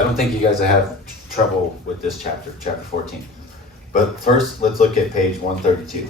I don't think you guys have trouble with this chapter 14. But first, let's look at page 132.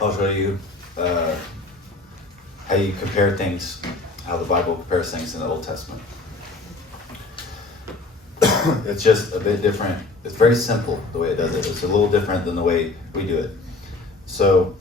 I'll show you how you compare things, how the Bible compares things in the Old Testament. It's just a bit different. It's very simple the way it does it. It's a little different than the way we do it. So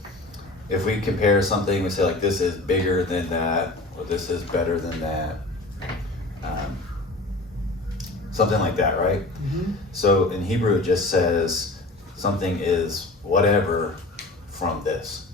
if we compare something, we say like this is bigger than that, or this is better than that. Something like that, right? Mm-hmm. So in Hebrew it just says something is whatever from this.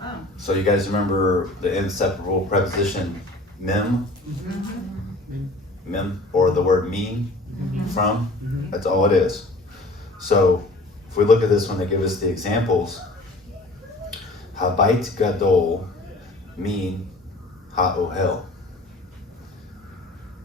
Oh. So you guys remember the inseparable preposition mem? Mm-hmm. Mem, or the word mean, mm-hmm. from? Mm-hmm. That's all it is. So if we look at this when they give us the examples, Habayit gadol mean ha'ohel.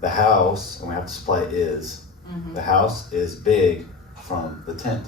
The house, and we have to supply is, mm-hmm. the house is big from the tent.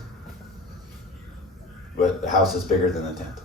But the house is bigger than the tent.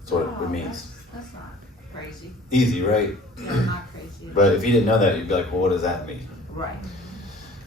That's what it means. That's not crazy. Easy, right? Yeah, not crazy. But if you didn't know that, you'd be like, well, what does that mean? Right.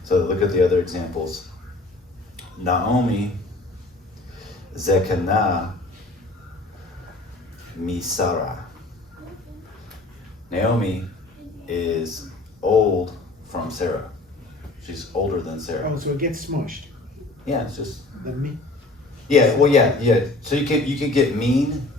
So look at the other examples. Naomi Zekana Misara. Naomi is old from Sarah. She's older than Sarah. Oh, so it gets smushed. Yeah, it's just The me. yeah. Well, yeah. So you could get mean,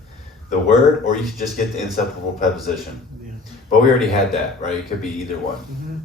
the word, or you could just get the inseparable preposition. Yeah. But we already had that, right? It could be either one. Mm-hmm.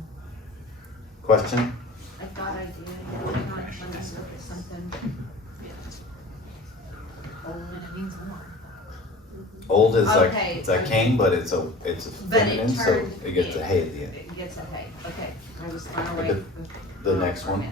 Question? I thought I did. Let me look at something. Old means more. Old is Okay, like it's a king, but it's a But it feminine, so turned- it gets a yeah. hey at the end. It gets a hey. Okay. I was far away. The next one.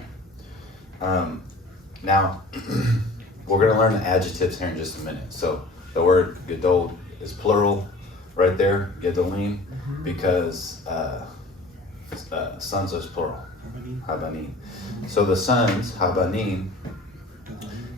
Now, we're going to learn the adjectives here in just a minute. So the word gadol is plural right there, gedolim, Mm-hmm. because sons is plural, Habanim. habanim. So the sons, habanim,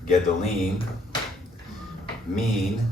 gedolim, mean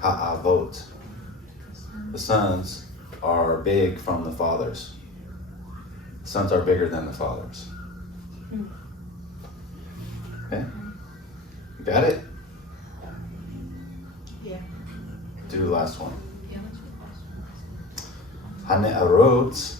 ha'avot. The sons are big from the fathers. Sons are bigger than the fathers. Okay? Got it? Yeah. Do the last one. Yeah, let's do this. Hane'arot,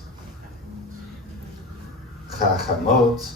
chachamot,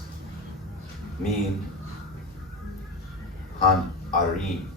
mean han'arim.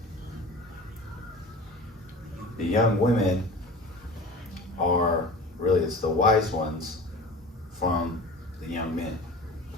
The young women are, really it's the wise ones from the young men.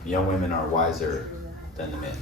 The young women are wiser than the men.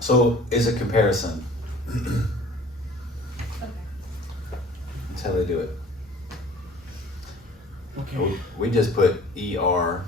So is a comparison. That's how they do it. Okay. We just put ER or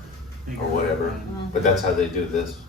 whatever, but that's how they do this.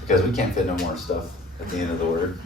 Because we can't fit no more stuff at the end of the word.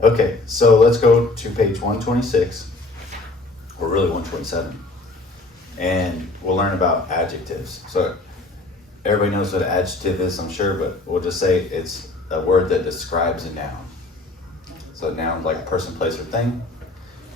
Okay, so let's go to page 126, or really 127, and we'll learn about adjectives. So everybody knows what an adjective is, I'm sure, but we'll just say it's a word that describes a noun. So noun like person, place, or thing,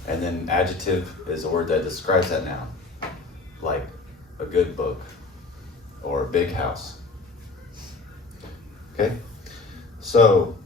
and then adjective is a word that describes that noun, like a good book or a big house. Okay, so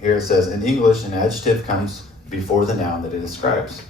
here it says, in English, an adjective comes before the noun that it describes.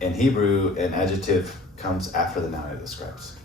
In Hebrew, an adjective comes after the noun it describes.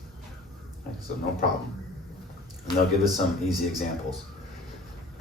Okay, so no problem. And they'll give us some easy examples.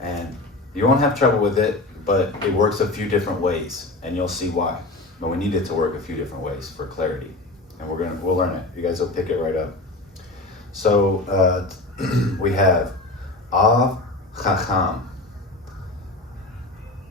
And you won't have trouble with it, but it works a few different ways, and you'll see why. But we need it to work a few different ways for clarity. And we'll learn it. You guys will pick it right up. So we have Av Chacham,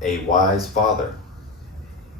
a wise father.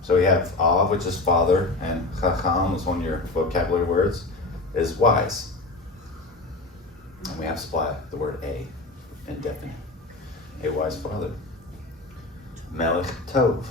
So we have Av, which is father, and Chacham is one of your vocabulary words, is wise. And we have to supply the word a, indefinite. A wise father. Melech Tov,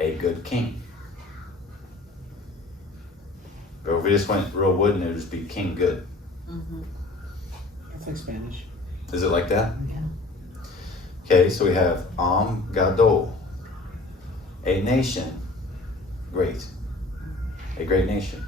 a good king. Or if we just went real wooden, it would just be king good. Mm-hmm. That's like Spanish. Is it like that? Yeah. Okay, so we have Gadol, a nation. Great. A great nation.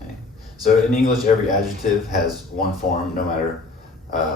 Okay. So in English, every adjective has one form, no matter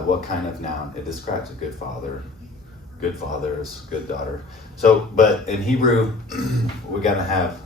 what kind of noun it describes. A good father, good fathers, good daughter. So, but in Hebrew, we're gonna have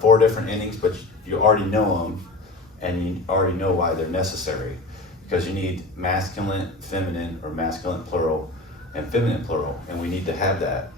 4 different endings, but you already know them, and you already know why they're necessary, because you need masculine, feminine, or masculine plural, and feminine plural, and we need to have that.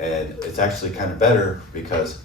And it's actually kind of better because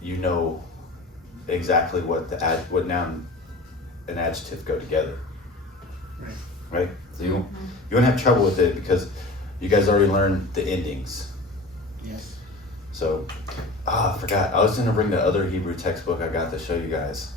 you know exactly what noun and adjective go together, Right. right? So you won't have trouble with it because you guys already learned the endings. Yes. So, I forgot. I was gonna bring the other Hebrew textbook I got to show you guys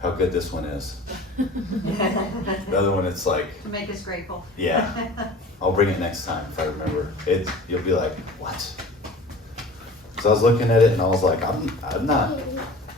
how good this one is. The other one, it's like, To make us grateful. yeah. I'll bring it next time if I remember. You'll be like, what? So I was looking at it and I was like,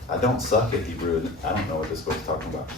I don't suck at Hebrew. I don't know what this book's talking about.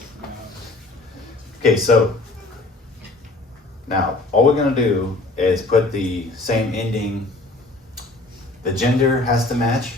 Okay, so now all we're gonna do is put the same ending. The gender has to match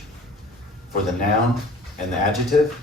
for the noun and the adjective,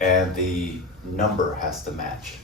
and the number has to match.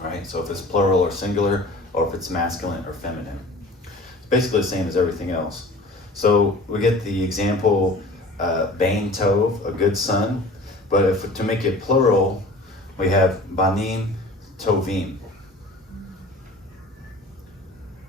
All right, so if it's plural or singular, or if it's masculine or feminine. It's basically the same as everything else. So we get the example, Bain Tov, a good son, but to make it plural, we have Banim Tovim.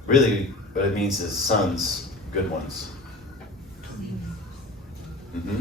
Really, what it means is sons, good ones.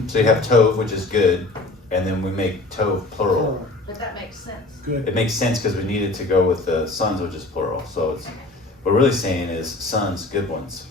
So you have Tov, which is good, and then we make Tov plural. But that makes sense. Good. It makes sense because we needed to go with the sons, which is plural. So it's, what we're really saying is sons, good ones.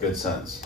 Good sons.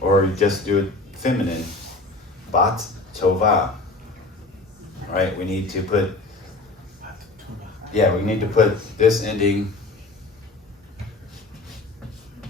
Or you just do it feminine, Bat Tova. Right? We need to put, we need to put this ending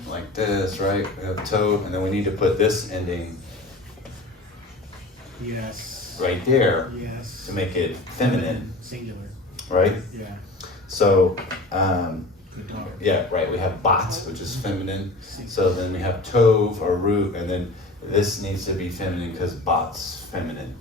like this, right? We have Tov, and then we need to put this ending Yes. right there Yes. to make it feminine, Singular. right? Yeah. So, Good dog. yeah, right, we have bat, which is feminine. So then we have tov or root, and then this needs to be feminine because bat's feminine.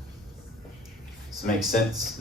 Does it make sense?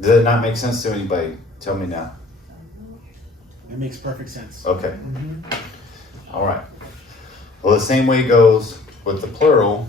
Does it not make sense to anybody? Tell me now. It makes perfect sense. Okay, Mhm. all right. Well, the same way goes with the plural.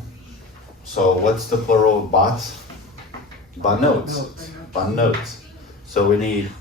So what's the plural of bat? Banot. Notes. Banot. So we need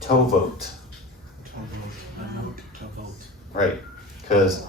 tovot. A note to vote. Right, because,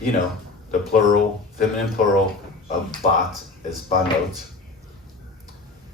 the plural, feminine plural of bat is banot.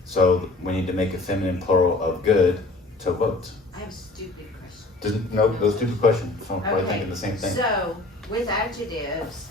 So we need to make a feminine plural of good, tovot. I have a stupid question. Those stupid questions, so I'm probably thinking the same thing. So with adjectives,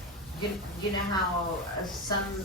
you know how some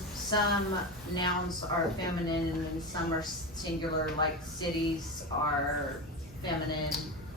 nouns are feminine and some are singular, like cities are feminine.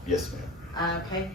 Yes, ma'am. Okay.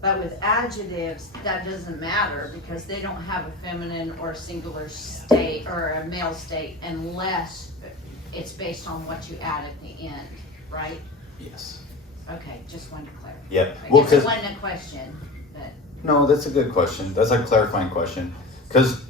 But with adjectives, that doesn't matter because they don't have a feminine or singular state or a male state unless it's based on what you add at the end, right? Yes. Okay, just wanted to clarify. Yeah, I well, guess it because, wasn't a question, but no, that's a good question. That's a clarifying question. Because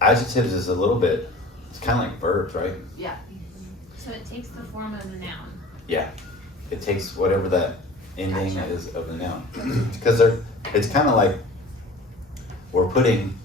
adjectives is a little bit, it's kind of like verbs, right? yeah. So it takes the form of a noun. Yeah. It takes whatever that ending Gotcha. is of the noun. Because it's kind of like we're putting,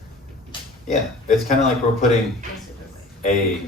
it's kind of like we're putting Yes, it would. a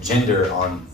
gender on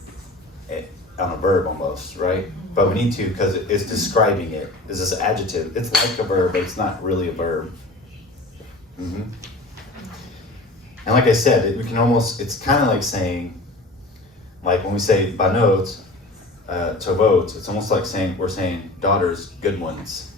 a verb almost, right? But we need to because it's describing it. It's this adjective. It's like a verb, but it's not really a verb. And like I said, we can almost. It's kind of like saying, like when we say banot, tovot. It's almost like saying we're saying daughters, good ones.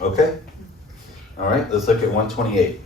Okay. All right. Let's look at 128.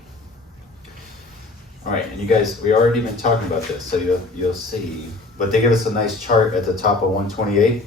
All right, and you guys, we already been talking about this, so you'll see. But they give us a nice chart at the top of 128,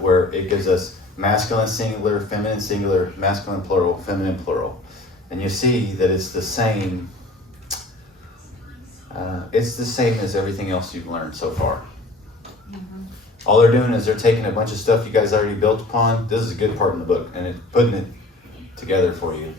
where it gives us masculine singular, masculine plural, feminine plural, and you see that it's the same It's the same as everything else you've learned so far. All they're doing is they're taking a bunch of stuff you guys already built upon. This is a good part in the book, and it's putting it together for you.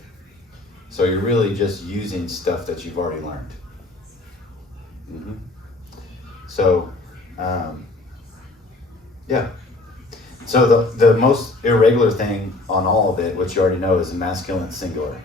So you're really just using stuff that you've already learned. So, yeah. So the most irregular thing on all of it, which you already know, is the masculine singular,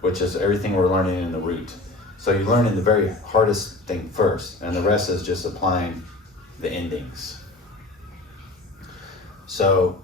which is everything we're learning in the root. So you're learning the very hardest thing first, and the rest is just applying the endings. So,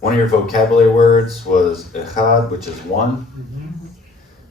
one of your vocabulary words was echad, which is one,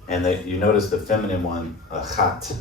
and you notice the feminine one, achat.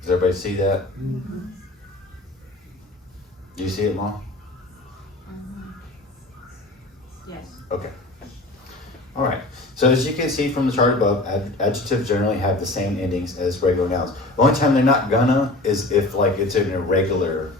Does everybody see that? Do you see it, Mom? Yes. Okay. All right. So as you can see from the chart above, adjectives generally have the same endings as regular nouns. The only time they're not gonna is if like it's an irregular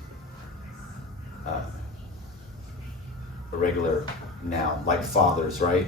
noun, like fathers, right?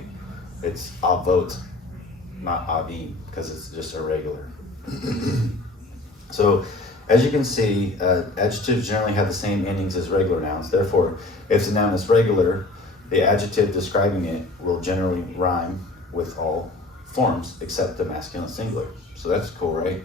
It's avot, not avim, because it's just irregular. So as you can see, adjectives generally have the same endings as regular nouns. Therefore, if the noun is regular, the adjective describing it will generally rhyme with all forms except the masculine singular. So that's cool, right?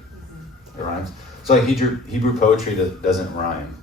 It rhymes. So like Hebrew poetry doesn't rhyme.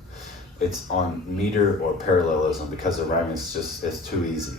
It's on meter or parallelism because the rhyme is just, it's too easy.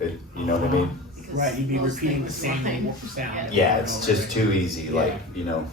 You know what I mean? Right, you'd be Most repeating the things same rhyme. sound. Yeah, over it's and just over too again. easy. Yeah. Like, you know,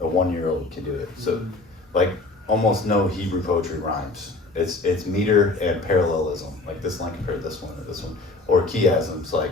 a 1-year-old can do it. So like almost no Hebrew poetry rhymes. It's meter and parallelism. Like this line compared to this one or this one. Or chiasms, like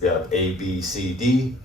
you have A, B, C, D,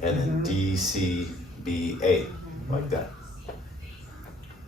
and then D, C, B, A, like that.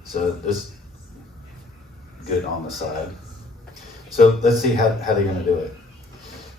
So this good on the side. So let's see how they're gonna do it.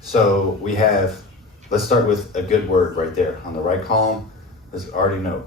So we have, let's start with a good word right there. On the right column, let's already know,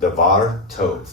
davar tov.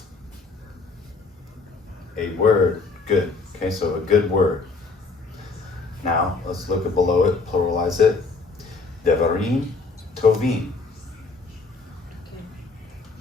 A word, good. Okay, so a good word. Now, let's look at below it, pluralize it. Devarim tovim.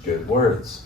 Good words.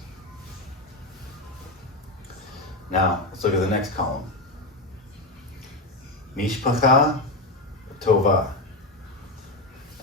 Now, let's look at the next column. Mishpacha tova.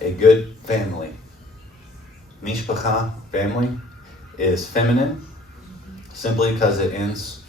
A good family. Mishpacha, family, is feminine simply because it ends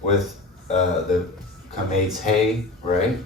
with the kametz hey, right?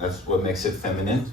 That's what makes it feminine.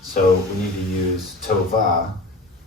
So we need to use tova,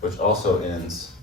which also ends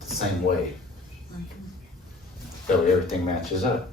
the same way. That way everything matches up.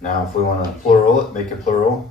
Now if we want to plural it, make it plural.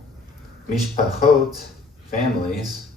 Mishpachot, families,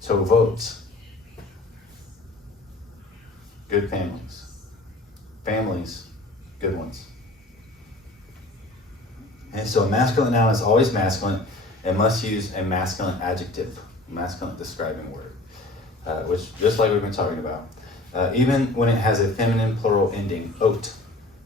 tovot. Good families. Families, good ones. And so a masculine noun is always masculine and must use a masculine adjective, masculine describing word, which just like we've been talking about. Even when it has a feminine plural ending, ot.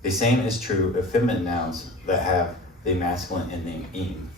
The same is true of feminine nouns that have the masculine ending im.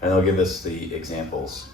And they'll give us the examples.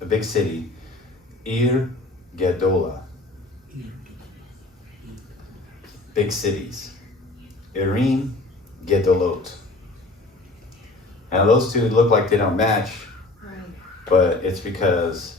A big city, Ir Gedola. Big cities, Irim Gedolot. Now those two look like they don't match, Right. but it's because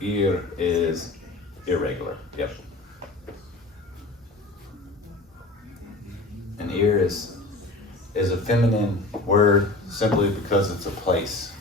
Ir is irregular. Yep. And Ir is a feminine word simply because it's a place.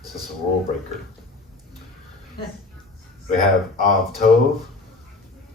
It's just a rule breaker. We have Av Tov,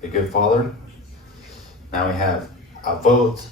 a good father. Now we have Avot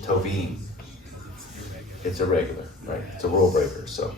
Tovim. It's irregular, right? It's a rule breaker. So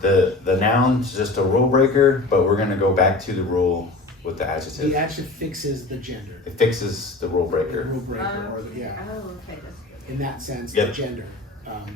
the noun's just a rule breaker, but we're gonna go back to the rule with the adjective. The adjective fixes the gender. It fixes the rule The breaker. rule breaker, or the, yeah. Oh, okay, that's good. In that sense, Yep. the gender,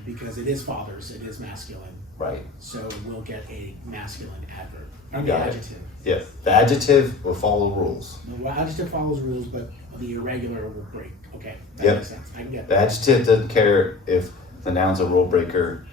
because it is fathers, it is masculine, Right. so we'll get a masculine adverb. You Or the got it. adjective. Yeah. The adjective will follow rules. The adjective follows rules, but the irregular will break. Okay, that Yep. makes sense. I can get The that. adjective doesn't care if the noun's a rule breaker.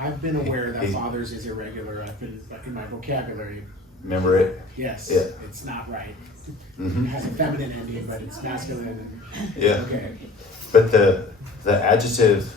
I've been aware that He's- fathers is irregular. I've been, like, in my vocabulary, Remember it? yes, Yeah. it's not right. It Hmm. has a feminine ending, but it's masculine and, Yeah. okay. But the adjective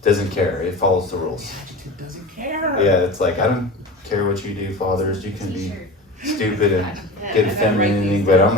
doesn't care. It follows the rules. The adjective doesn't care. Yeah, it's like, I don't care what you do, fathers. You can be stupid and get feminine, but I'm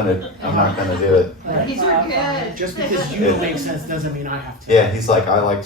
not gonna do it. Right. These are good. Just because you don't make sense doesn't mean I have to. Yeah, he's like, I like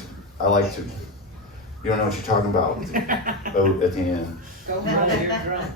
to. You don't know what you're talking about. Oh, at the end. Go run, you're drunk.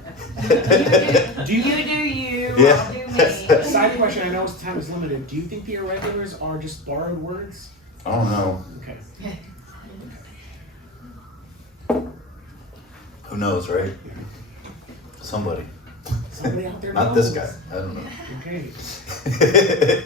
Do you You do you, Yeah. I'll do me. Side question, I know time is limited. Do you think the irregulars are just borrowed words? I don't know. Okay. Who knows, right? Somebody. Somebody out there Not this knows. guy. I don't know. Okay.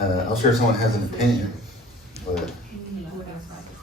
I'm sure someone has an opinion. But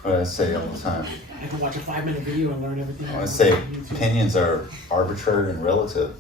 what I say all the time. I can watch a 5-minute video and learn everything. I say opinions are arbitrary and relative.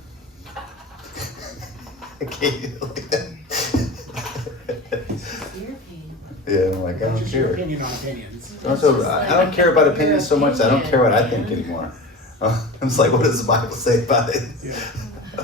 I can't look at that. Yeah, I'm like, I That's don't just your care. opinion on opinions. I don't care about opinions so much. I don't care what I think anymore. I'm just like, what does the Bible say about it? Yeah.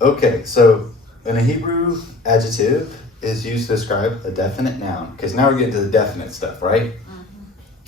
Okay, so in a Hebrew, adjective is used to describe a definite noun. Because now we're getting to the definite stuff, right?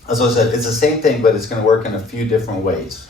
As I said, it's the same thing, but it's going to work in a few different ways.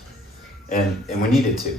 And we need it to.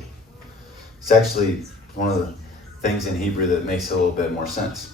It's actually one of the things in Hebrew that makes a little bit more sense.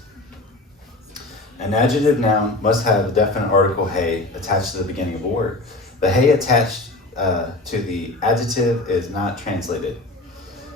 An adjective noun must have a definite article hey attached to the beginning of a word. The hey attached to the adjective is not translated.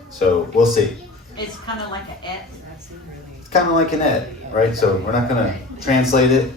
So we'll see. It's kind of like a et. It's kind of like an et, right? So we're not going to translate it,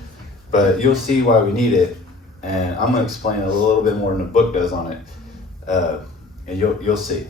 but you'll see why we need it. And I'm going to explain it a little bit more than the book does on it. And you'll see.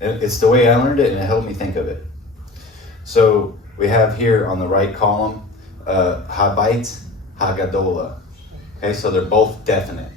It's the way I learned it, and it helped me think of it. So we have here on the right column, Habait, Hagadola. Okay, so they're both definite.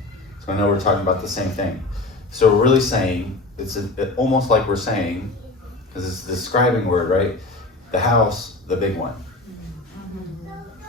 So I know we're talking about the same thing. So we're really saying, it's almost like we're saying, because it's a describing word, right? The house, the big one.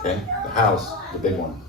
Okay, the house, the big one.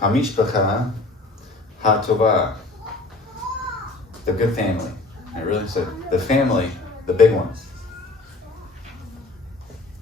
Hamishpacha, Hatova, the good family. I really said the family, the big one.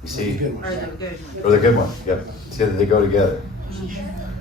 You see, Good one. Or the good one. or the good one. Yep, see, they go together.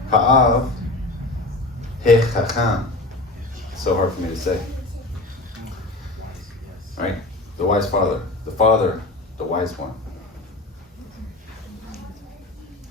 Ha'av, Hechacham. So hard for me to say. Right? The wise father. The father, the wise one.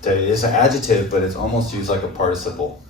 It's an adjective, but it's almost used like a participle.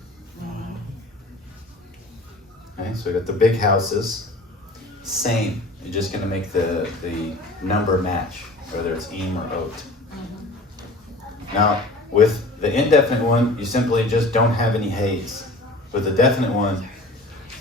Okay, so we got the big houses. Same. You're just going to make the number match, whether it's im or ot. Now, with the indefinite one, you simply just don't have any hays. With the definite one,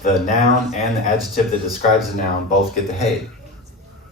the noun and the adjective that describes the noun both get the hay.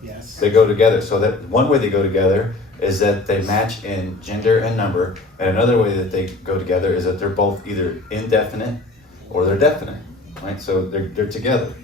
Yes. They go together. So that one way they go together is that they match in gender and number, and another way that they go together is that they're both either indefinite or they're definite. Right? So they're together.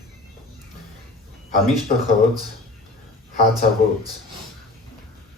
Hamishpachot, Hatavot,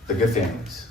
the good families.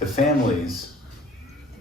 The families,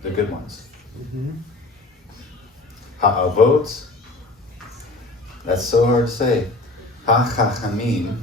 the good ones. Mm-hmm. Ha'avot, that's so hard to say. Ha'chachamim,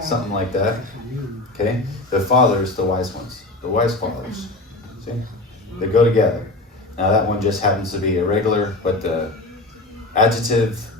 something like that. Okay? The fathers, the wise ones. The wise fathers. See? They go together. Now that one just happens to be irregular, but the adjective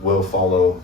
will follow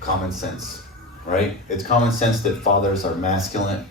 common sense. Right? It's common sense that fathers are masculine,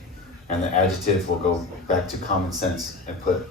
and the adjective will go back to common sense and put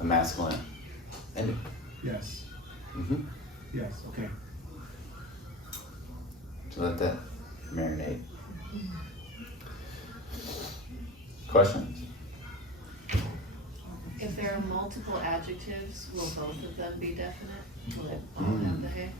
a masculine ending. Yes. Mm-hmm. Yes. Okay. So let that marinate. Questions? If there are multiple adjectives, will both of them be definite? Will it all have the hay?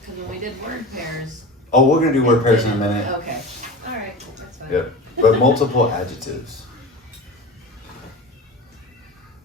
Because when we did word pairs. Oh, we're gonna do word pairs in a minute. Okay, all right, that's fine. Yep. But multiple adjectives.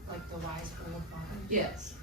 Like the wise for the father. Yes,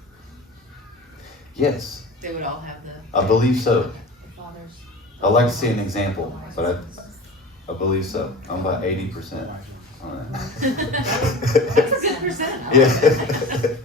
Yes, they would all have the. I believe so. The father's. I'd like to see an example, but I believe so. I'm about 80%. That's a good percent. I like Yeah. it.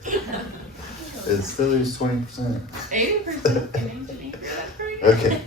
It still leaves 20%. 80% in ancient Hebrew, that's pretty good. Okay.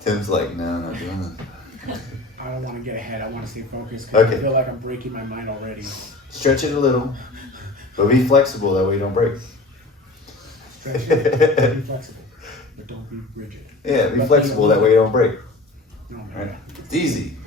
Tim's like, no, I'm not doing that. I don't want to get ahead. I want to stay focused because Okay. I feel like I'm breaking my mind already. Stretch it a little, but be flexible, that way you don't break. Stretch it, be flexible, but don't be rigid. Yeah, be flexible, that way you don't break. No, man. Right? It's easy.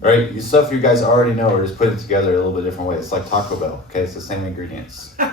Right? You stuff you guys already know, or just put it together a little bit different way. It's like Taco Bell, okay? It's the same ingredients. So,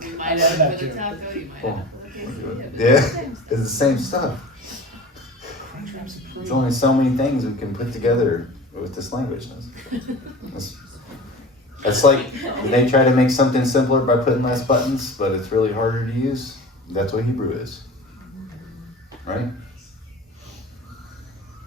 You might have it with a taco, you might have it with a quesadilla, but yeah, it's the same stuff. it's the same stuff. Crunchwrap Supreme. There's only so many things we can put together with this language. It's like they try to make something simpler by putting less buttons, but it's really harder to use. That's what Hebrew is. Right?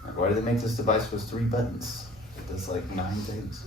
Like, why did they make this device with 3 buttons? It does like 9 things.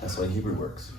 That's why Hebrew works.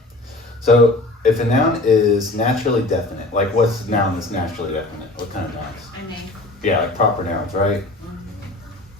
So, if a noun is naturally definite, like what's a noun that's naturally definite? What kind of nouns? A name. Yeah, like proper nouns, right?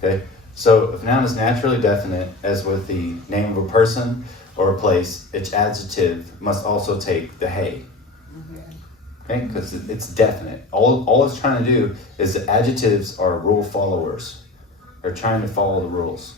Okay. So if a noun is naturally definite, as with the name of a person or a place, its adjective must also take the hey. Okay, because it's definite. All it's trying to do is the adjectives are rule followers. They're trying to follow the rules.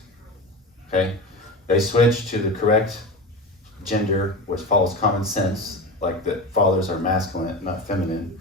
Okay? They switch to the correct gender, which follows common sense, like that fathers are masculine, not feminine.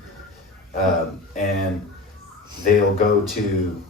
And they'll go to,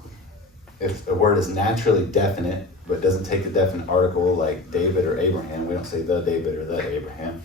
if a word is naturally definite, but doesn't take the definite article, like David or Abraham, we don't say the David or the Abraham.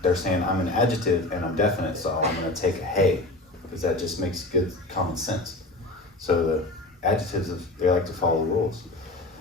They're saying I'm an adjective and I'm definite, so I'm gonna take a hey, because that just makes good common sense. So the adjectives, they like to follow the rules.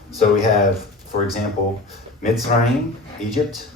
So we have, for example, Mitzrayim, Egypt,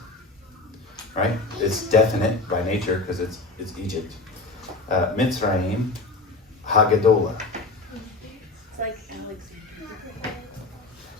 right? It's definite by nature because it's Egypt. Mitzrayim, Haggadolah. It's like Alexander.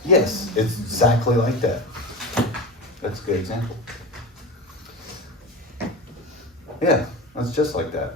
Yes, it's exactly like that. That's a good example. Yeah, that's just like that.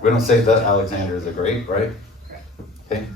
We don't say the Alexander the Great, right? Okay.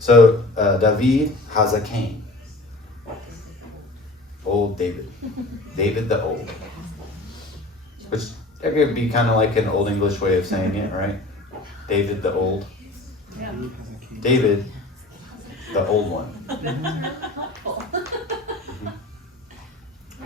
So David Hazaken. Old David. David the Old. Which that could be kind of like an Old English way of saying it, right? David the Old. Yeah. David, the old one.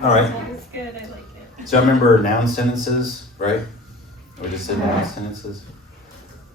All right. That's good, I like it. So I remember noun sentences, right? We just said noun sentences.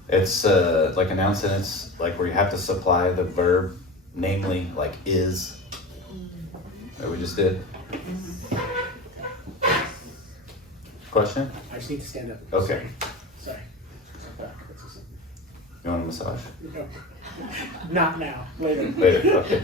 It's like a noun sentence, like where you have to supply the verb, namely like is, that we just did. Question? I just need to stand up. Okay. Sorry. Back. That's just- You want a massage? No. Not now. Later. Later, okay.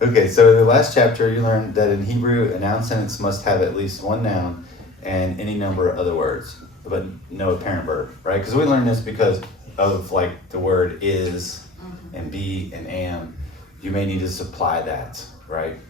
Okay, so in the last chapter you learned that in Hebrew a noun sentence must have at least one noun and any number of other words, but no apparent verb, right? Because we learned this because of like the word is and be and am. You may need to supply that, right?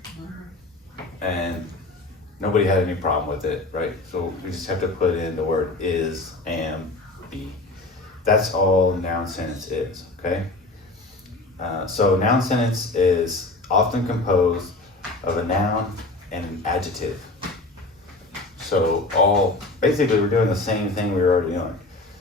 And nobody had any problem with it, right? So we just have to put in the word is, am, be. That's all a noun sentence is, okay? So noun sentence is often composed of a noun and an adjective. So basically we're doing the same thing we were already doing.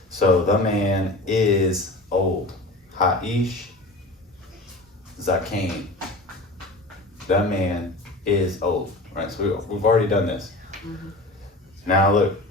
So the man is old. Ha'ish Zakein. The man is old. Right, so we've already done this. Now look,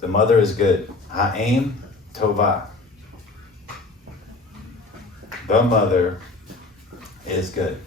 the mother is good. Ha'im Tova. The mother is good.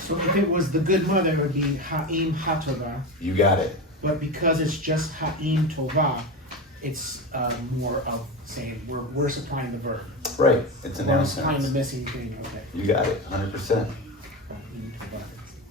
So if it was the good mother, it would be Ha'im Hatova. You got it. But because it's just Ha'im Tova, it's more of saying we're supplying the verb. Right. It's a We're noun supplying the sentence. missing thing. Okay. You got it, 100%. Ha'im Tova.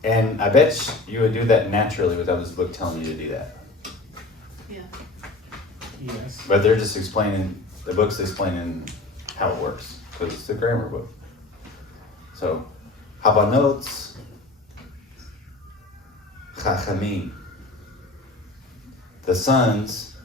And I bet you would do that naturally without this book telling you to do that. Yeah. Yes. But they're just explaining, the book's explaining how it works, because it's a grammar book. So, Habanot Chachamim. The sons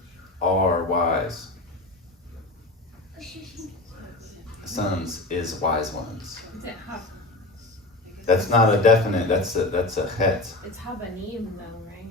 are wise. Sons is wise ones. Is it That's not a definite, that's a het. it's Habanim though, right?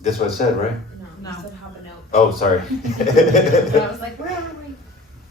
That's what I said, right? No, you said Habanot. Oh, sorry. So I was like, where are we?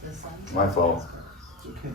The sons. My fault. It's okay.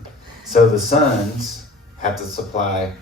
So the sons have to supply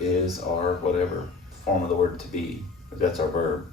is or whatever form of the word to be, if that's our verb.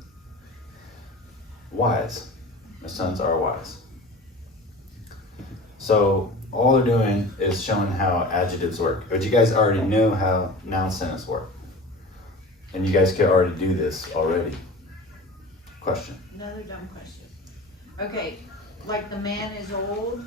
Wise. The sons are wise. So all they're doing is showing how adjectives work. But you guys already know how noun sentences work. And you guys could already do this already. Question. Another dumb question. Okay, like the man is old,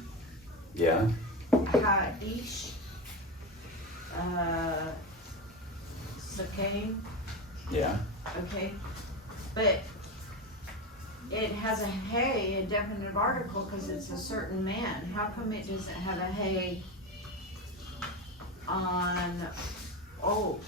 Yeah? Ha'ish, Zakein, Yeah? okay? But it has a hey, a definite article, because it's a certain man. How come it doesn't have a hey on old?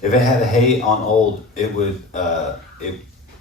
If it had a hey on old, it would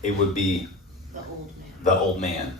it would be The old man. the old man.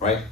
Right?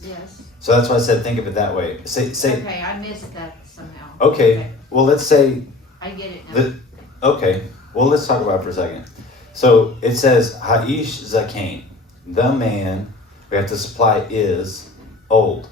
Yes. So that's why I said think of it that way. Say Okay, I missed that somehow. okay. Well, let's say I get it now. the okay. Well, let's talk about it for a second. So it says Ha'ish Zakein, the man. We have to supply is old.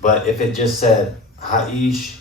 But if it just said Ha'ish,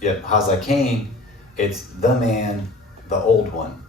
Hazakein, it's the man, the old one.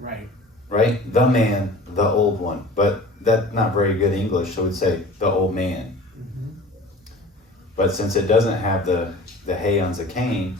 Right. Right? The man, the old one. But that's not very good English, so we'd say the old man. Mm-hmm. But since it doesn't have the hey on Zakein,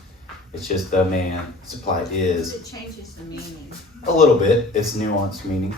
it's just the man, supply is. It changes the meaning. A little bit. It's nuanced meaning.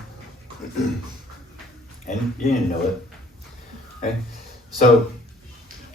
And you didn't know it. Okay? So,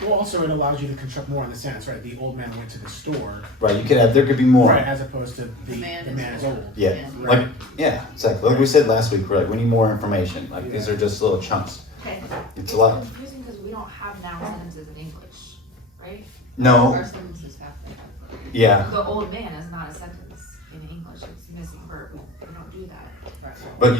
Well, also it allows you to construct more in the sentence, right? The old man went to the store, right, you could have, there could be more. right, as opposed to the man is old. Yeah, Yeah. like, yeah, exactly. Like we said last week, we're like, we need more information. Like, these are just little chunks. Okay. It's a lot. confusing because we don't have noun sentences in English, right? No, Our sentences have that. yeah, The old man is not a sentence in English, it's missing verb, we don't do that. but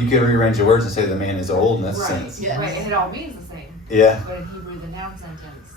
you could rearrange the words and say the man is old in that Right, sense. Yes. right, and it all means the same, Yeah, but in Hebrew, the noun sentence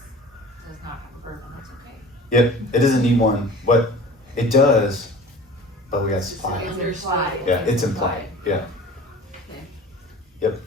does not have a verb, and that's okay. yep, it doesn't need one, but it does, but we got supply. It's implied. Yeah, it's implied, yeah. Okay. Yep.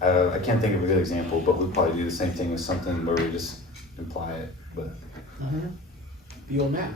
I can't think of a good example, but we probably do the same thing with something where we just imply it, but. Mm-hmm. The old man.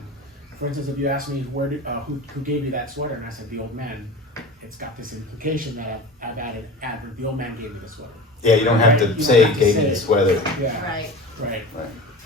For instance, if you ask me who gave you that sweater, and I said the old man, it's got this implication that I've added adverb. The old man gave me the sweater. Yeah, you don't have Right, to you say don't have to gave say me the it. sweater. Yeah. Right. Right.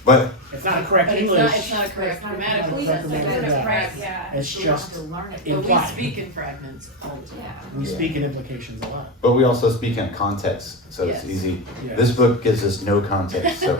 But It's not a correct But English. it's not a correct grammatical Correct sense. grammatical, It's yeah. correct. Yeah. It's So we don't just have to learn it. But we implied. speak in fragments all the time. Yeah. We Yeah. speak in implications a lot. we also speak in context, so it's Yes. easy. Yeah. This book gives us no context, so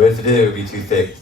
if it did, it would be too thick.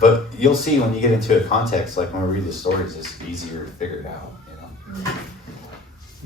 But you'll see when you get into a context, like when we read the stories, it's easier to figure it out, you know?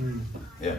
Mm. Yeah.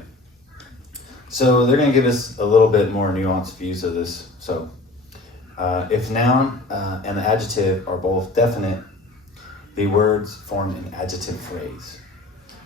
So they're going to give us a little bit more nuanced views of this. So if noun and the adjective are both definite, the words form an adjective phrase.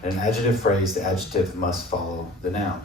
In an adjective phrase, the adjective must follow the noun.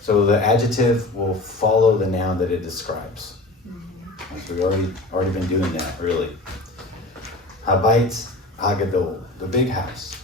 So the adjective will follow the noun that it describes. So we've already been doing that, really. Habayit Hagadol, the big house.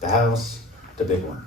The house, the big one.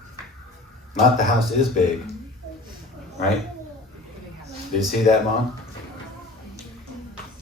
Not the house is big, right? Do you see that, Mom?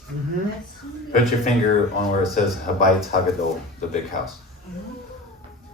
Mm-hmm. Put your finger on where it says Habayit Hagadol, the big house.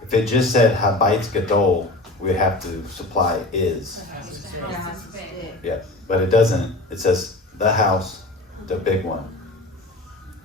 If it just said Habayit Gadol, we'd have to supply is. Yeah. Yeah, but it doesn't. It says the house, the big one.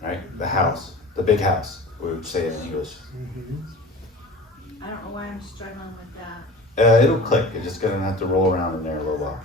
Right? The house, the big house, we would say it in English. Mm-hmm. I don't know why I'm struggling with that. It'll click. You're just gonna have to roll around in there a little while.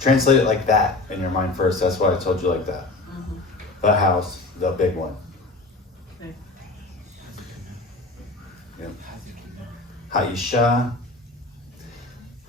Translate it like that in your mind first. That's why I told you like that. Mhm. The house, the big one. Okay. Yep. Haisha,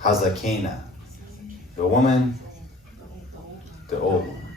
Hazakena. The woman, the old one.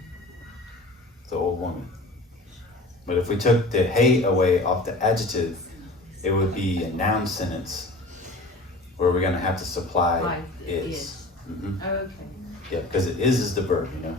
The old woman. But if we took the hey away off the adjective, it would be a noun sentence where we're gonna have to supply Like is. Mhm. Okay. Yeah, because it is the verb, you know?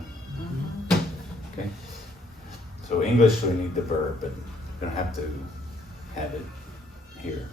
Okay. So English, we need the verb, but we don't have to have it here.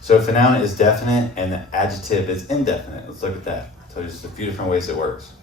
So if the noun is definite and the adjective is indefinite, let's look at that. So there's a few different ways it works.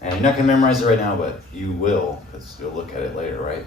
And you're not gonna memorize it right now, but you will, because you'll look at it later, right?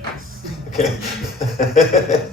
Yes. Okay.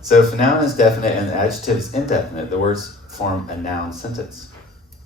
So if a noun is definite and the adjective is indefinite, the words form a noun sentence.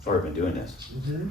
I've already been doing this. Mhm.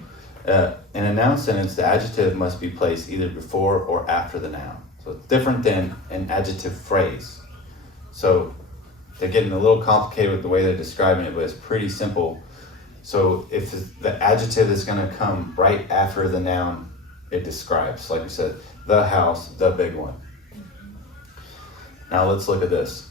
In a noun sentence, the adjective must be placed either before or after the noun. So it's different than an adjective phrase. So they're getting a little complicated with the way they're describing it, but it's pretty simple. So if the adjective is going to come right after the noun it describes, like you said, the house, the big one. Now let's look at this.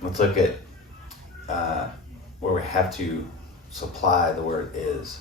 Let's look at where we have to supply the word is.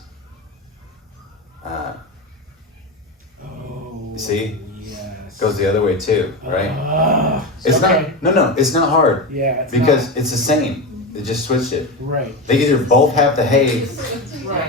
Oh. See? Yes. Goes the other way too, right? It's okay. not, it's not hard Yeah. It's because it's the same. They just switched it. not. Right. They either both have the hay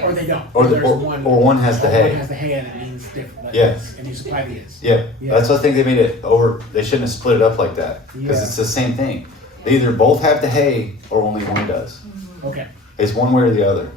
Or they don't. or, there's or one has the or one hay. has the hay and it means different. Like Yeah. this, and you supply the is. Yeah, Yeah. that's what I think they made it over. They shouldn't have split it up like that because Yeah. it's the same thing. They either both have the hay or only one does. Okay. It's one way or the other.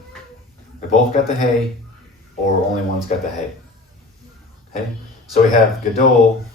They both got the hay or only one's got the hay. Okay? So we have Gadol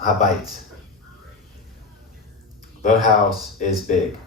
Habayit. The house is big.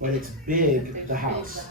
But it's big, the house.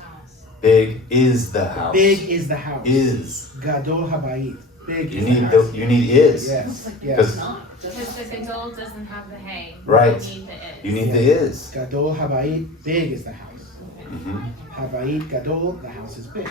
Big is the house. Big is the house. Is. Gadol habayit. Big You is need the house. you need is. Yes. Because Yes. Because the gadol doesn't have the hay. Right. You need the is. you need the is. Gadol habayit. Big is the house. hmm Habayit gadol. The house is big.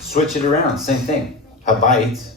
Switch it around. Same thing. Habayit.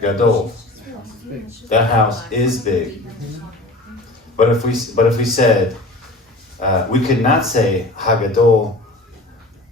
Gadol. The house is big. The house is big. But if we said we could not say Hagadol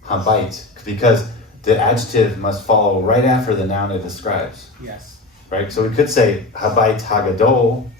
Habayit because the adjective must follow right after the noun it describes, Yes. right? So we could say Habayit Hagadol,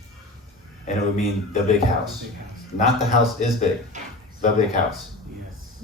and it would mean the big house. Big house. Not the house is big, the big house. Yes.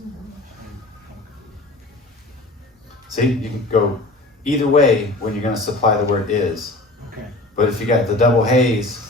See, you can go either way when you're going to supply the word is. Okay. But if you got the double haze,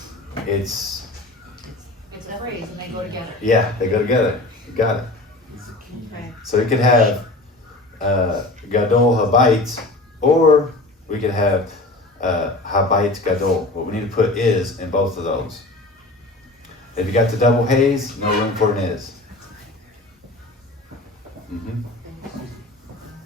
it's It's a phrase and they go together. yeah, they go together. You got it. This is a key. Okay. So we could have Gadol Habayit, or we could have Habayit Gadol. What we need to put is in both of those. If you got the double haze, no room for an is. Mm-hmm.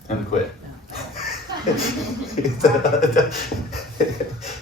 Time to quit.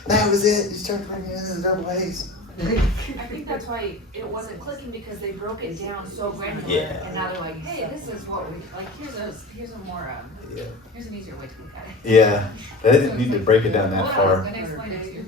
That was it. You started bringing in the double haze. I think that's why it wasn't clicking because they broke it down so granular. Yeah. And now they're like, hey, this is what we, like, here's a more, Yeah. here's an easier way to look at it. Yeah. They didn't need to break it down that Hold on, I was far. gonna explain it to you.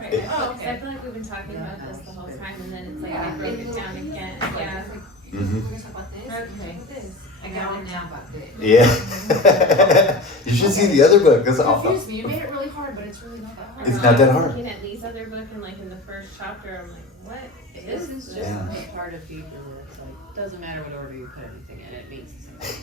Right. Yeah. Oh, because I feel like we've been talking about this the whole time, and then it's like Yeah. they broke it down again. Yeah. Mhm. We're gonna talk about this, we're gonna Okay. talk about this. I got it now about this. Yeah. You should see the other book. That's It awful. confused me, you made it really hard, but it's really not that hard. It's I not that was hard. Looking at Lee's other book, and like in the first chapter, I'm like, what This is just Yeah. a part of Hebrew where it's like, doesn't matter what order you put everything in, it means the same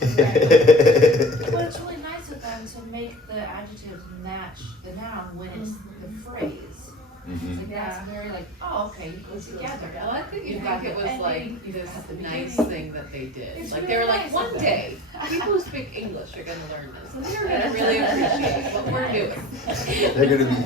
thing. But it's really nice of them to make the adjectives match the noun when it's the phrase. It's Mhm. like, that's very like, oh, okay, you go together. Well, I think you You've think got it the was ending like this at the nice beginning. thing that they did. It's Like really they were nice like, of one them. day, people who speak English are gonna learn this, and they're gonna really appreciate what we're doing. They're gonna be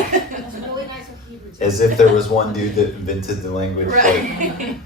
It's really nice of Hebrew too. as if there was one dude that invented the language. Like, Right.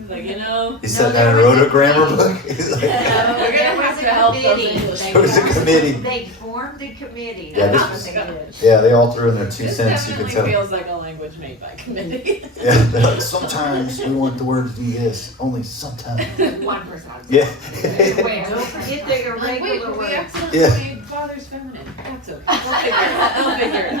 He's like, you know, he sat there down and wrote was a grammar book. He's like, we're gonna have to help those English. There was a committee. They formed a committee. Yeah, That's this- what they did. yeah, they all threw in their 2 This cents. You could definitely tell. feels like a language made by committee. Yeah, they're like, sometimes we want the word to do this. Only sometimes. One person. Yeah. Don't forget the Like, wait, irregular we words. accidentally Yeah. made father's feminine. That's okay. We'll figure it out.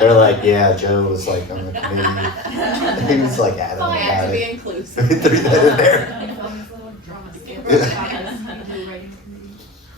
They're like, yeah, Joe was like on the committee. He was like adamant Fine, about to be it. inclusive. He threw that in there. I found this little drama skit.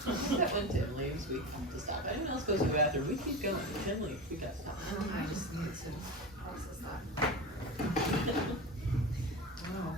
That one Tim leaves, we have to stop. Anyone else goes to the bathroom, we keep going. Tim leaves, we gotta stop. I just need to process that. Wow.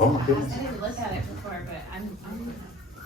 Oh my goodness. I didn't look at it before, but I'm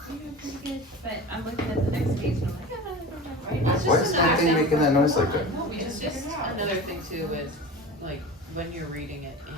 doing pretty good. But I'm looking at the next page and I'm like, I don't know. Right? It's Why just is another that thing thing. making that noise like that? No, it's just another thing too with, like, when you're reading it in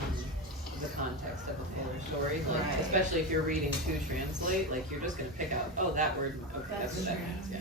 the context of a fuller story, like, Right. especially if you're reading to translate, like, you're just gonna pick out, oh, that word, okay, that's what that means, yeah.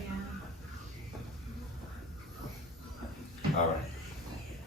All right.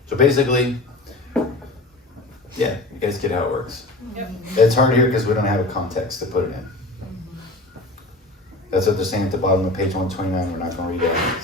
So basically, yeah, you guys get how it works. Yep. It's hard here because we don't have a context to put it in. That's what they're saying at the bottom of page 129. We're not going to read that.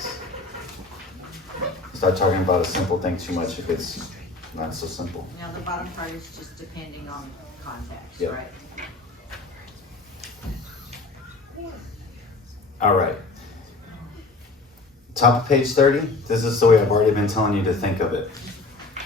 Start talking about a simple thing too much if it's not so simple. You know, the bottom part is just depending on context, Yep. right? All right. Top of page 30. This is the way I've already been telling you to think of it.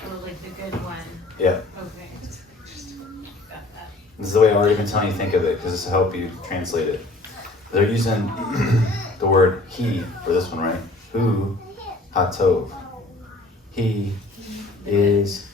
Oh, like the good one. Yeah. Okay. Got that. This is the way I've already been telling you to think of it because this will help you translate it. They're using the word he for this one, right? Hu hatov. He is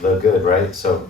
the good, right? So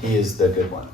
he is the good one.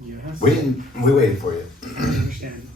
Yes. We waited for you. I understand.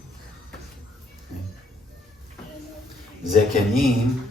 Zekenim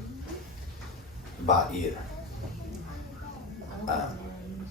ba'ir.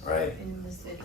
Right? In the city,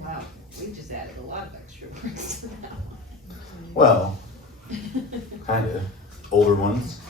Wow, we just added a lot of extra words to that one. Well, kind of. Older ones.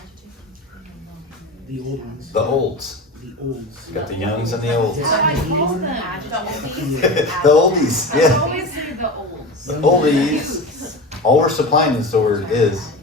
The old ones. The olds. The olds. You got the youngs and the olds. That's what I call them, the The oldies, oldies. I yeah. always say the olds. The oldies. All we're supplying is the word is,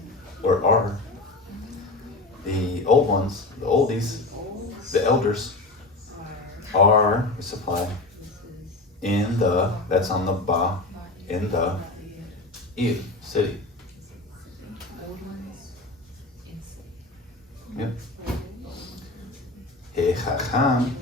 or are. The old ones, the oldies, the elders, are, we supply, in the, that's on the ba, in the, ir, city. Yep. He chacham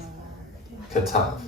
katav.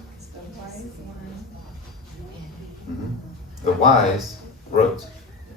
Mhm. The wise wrote.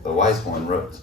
The wise one wrote.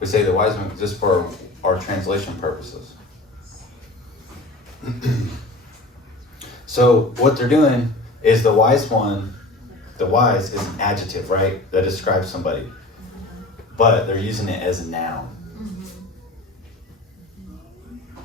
We say the wise one just for our translation purposes. So what they're doing is the wise one, the wise is an adjective, right? That describes somebody. But they're using it as a noun.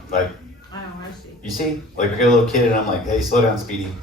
Like, Oh, I see. you see? Like I get a little kid and I'm like, hey, slow down, Speedy.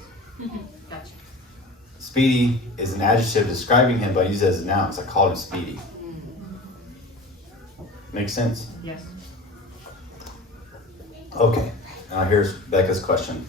Gotcha. Speedy is an adjective describing him, but I use it as a noun, so I call him Speedy. Makes sense? Yes. Okay, now here's Becca's question.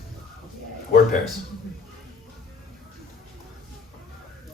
Word pairs.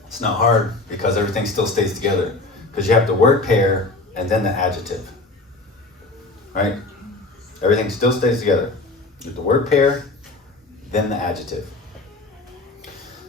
It's not hard because everything still stays together. Because you have the word pair and then the adjective. Right? Everything still stays together. You have the word pair, then the adjective.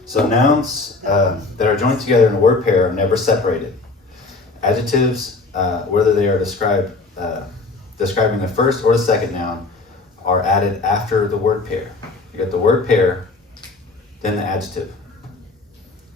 So nouns that are joined together in a word pair are never separated. Adjectives, whether they are describing the first or the second noun, are added after the word pair. You got the word pair, then the adjective.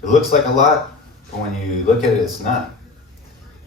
It looks like a lot, but when you look at it, it's not.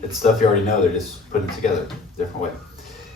It's stuff you already know, they're just putting it together a different way.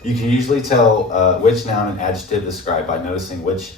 You can usually tell which noun and adjective describe by noticing which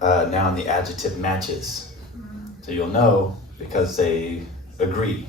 noun the adjective matches. So you'll know because they agree.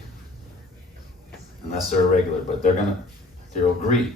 Unless they're irregular, but they'll agree.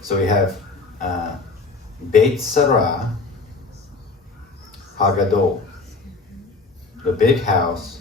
So we have Beit Sarah Hagadol, the big house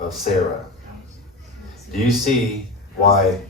of Sarah. Do you see why?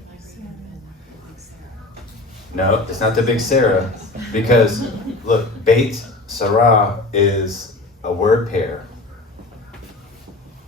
No, it's not the big Sarah, because look, Beit Sarah is a word pair,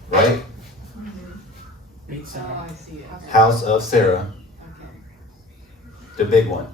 right? Beit Oh, Sarah. I see it. House of Sarah, Okay. the big one.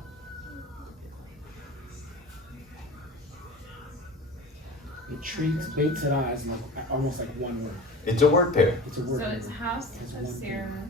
It treats Beit Sarah as like almost like one word. It's a word pair. It's a word. So it's House It's of one Sarah,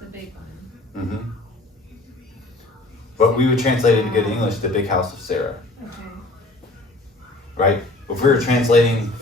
the big one. Mm-hmm. But we would translate it in good English, the big house of Sarah, Okay. right? If we were translating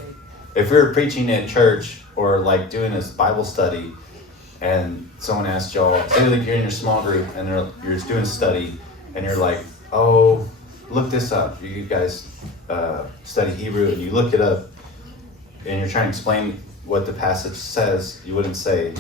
if we were preaching at church or like doing this Bible study and someone asked y'all, say like you're in your small group and you're just doing a study and you're like, oh, look this up. You guys study Hebrew and you look it up and you're trying to explain what the passage says, you wouldn't say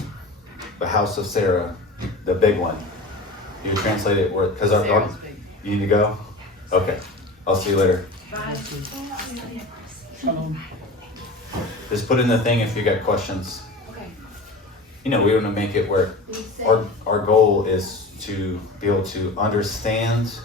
the house of Sarah, the big one. You would translate it where, because Sarah's big. you need to go? Okay, I'll see you later. Shalom. Just put in the thing if you got questions. Okay. You know, we want to make it where We said, our goal is to be able to understand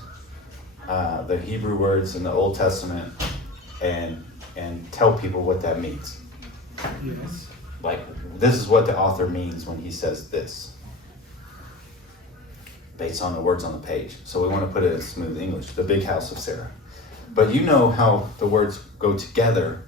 the Hebrew words in the Old Testament and tell people what that means. Yes. Like, this is what the author means when he says this, based on the words on the page. So we want to put it in smooth English, the big house of Sarah. But you know how the words go together,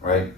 right?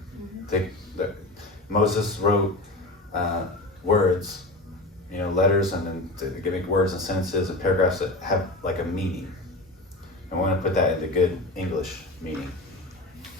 Moses wrote words, you know, letters, and then to make words and sentences and paragraphs that have like a meaning. And we want to put that into good English meaning,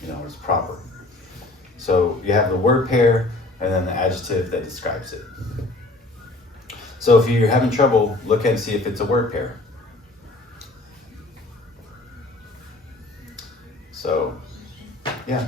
you know, it's proper. So you have the word pair and then the adjective that describes it. So if you're having trouble, look at and see if it's a word pair. So, yeah.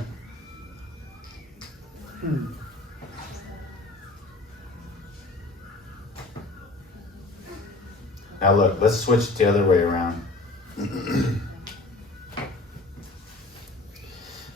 Now look, let's switch the other way around.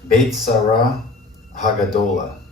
Beit Sarah Hagadola,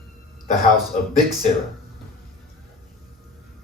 the house of Big Sarah.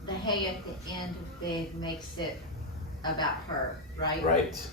The hay at the end of big makes it about her, right? Right.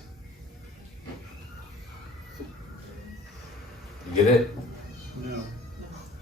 You get it? No.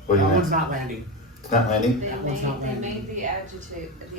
What do you That one's mean? not landing. It's not landing? They That one's not made landing. the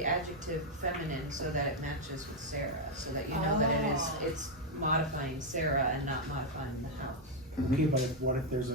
adjective feminine so that it matches with Sarah, so that you know that it's modifying Sarah and not modifying the house. Okay, but what if there's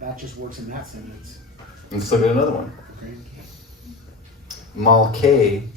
that just works in that sentence, Let's look at another one. okay? Malkei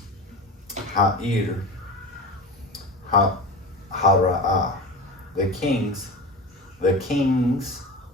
Ha'ir Hara'ah. The kings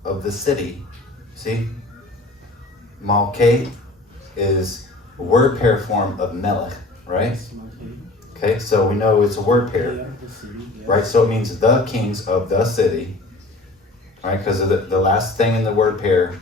of the city. See? Malkei is a word pair form of Melech, right? Yes, Malkei. Okay, so we know it's a word pair, Yeah, the city, yes. right? So it means the kings of the city, right? Because of the last thing in the word pair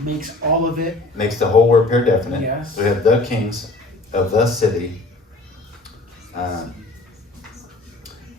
Makes all of it, makes the whole word pair definite. Yes. So we have the kings of the city,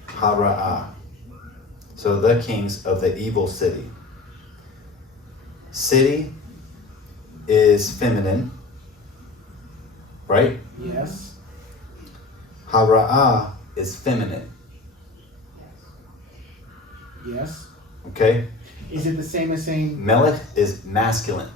Hara'ah. So the kings of the evil city. City is feminine, right? yes, Hara'ah is feminine, yes. okay? Is it the same as saying, Melech is masculine.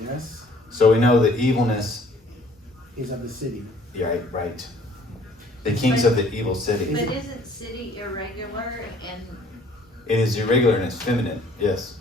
yes, So we know the evilness, is of the city? yeah, right. The kings of the evil city. But isn't city irregular and It is irregular and it's feminine, yes.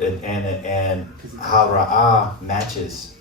And Hara'ah matches.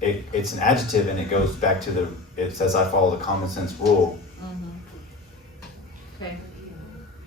It's an adjective and it goes back to it says I follow the common sense rule. okay,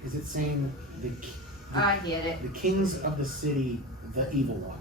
Is it saying I get it. the kings of the city, the evil one?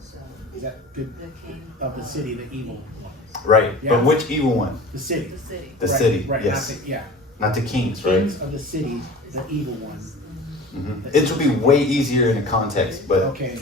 So Is that good, the king of the city, the evil one? Right, Yeah. but which evil one? The city. the city. The Right, city, right, yes. not the, yeah. Not the kings, right? Kings of the city, the evil one. It will be way easier in the context, but Okay,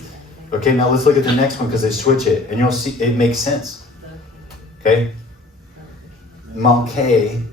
okay, now let's look at the next one because they switch it and you'll see it makes sense. Okay? Malkei,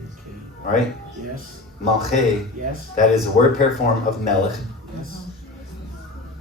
right? yes, Malkei, yes, that is a word pair form of Melech. yes,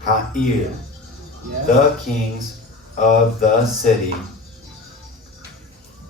Ha'ir, yes. the kings of the city.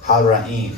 Hara'im.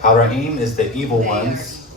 Hara'im is the evil They are ones,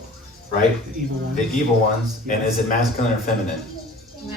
right? The evil one. The evil ones. And is it masculine or feminine?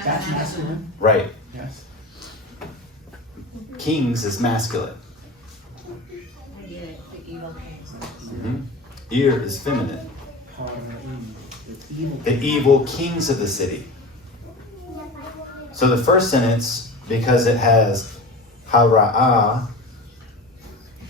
That's masculine, Right. yes. Kings is masculine. I get it. The evil kings. Ir is feminine. Hara'im, the evil. The evil kings of the city. So the first sentence, because it has Hara'ah,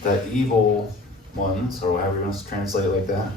the evil ones, or however you want to translate it like that,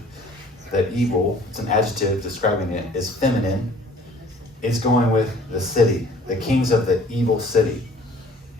the evil, it's an adjective describing it, is feminine. is going with the city, the kings of the evil city.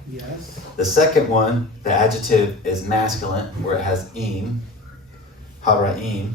Yes. The second one, the adjective is masculine, where it has im, haraim.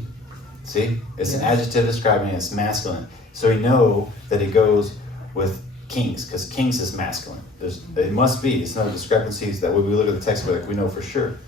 See? It's an Yes. adjective describing it's masculine. So we know that it goes with kings, because kings is masculine. It must be. It's no discrepancies that when we look at the text, we're like, we know for sure.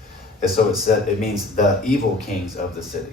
And so it means the evil kings of the city.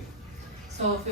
So if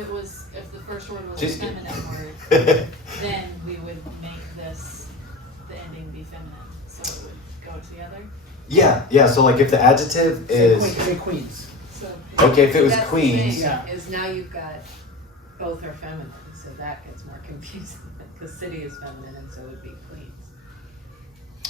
the first word was a She's good. feminine word, then we would make the ending be feminine, so it would go together. Yeah. So like if the adjective is, Say queens. So okay, if it was That's the queens, thing, Yeah. is now you've got both are feminine, so that gets more confusing, because city is feminine, and so it would be queens.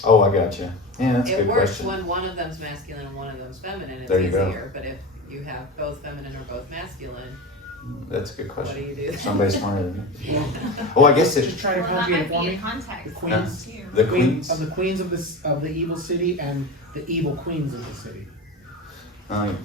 oh, I got you. Yeah, that's a It good works question. when one of them's masculine and one of them's feminine, it's There you go. easier, but if you have both feminine or both masculine, That's a good what do question. you do? Somebody smarter than me. Oh, I guess Just it, try to Well, that conjugate might it for be me. in context. The queens. Too. the Queen- queens. Of the queens of the evil city and the evil queens of the city.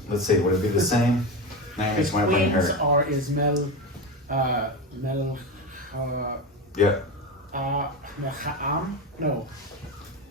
Let's see, would it be the same? Now it makes Because my brain queens hurt. is Yeah. Melcha'am? No.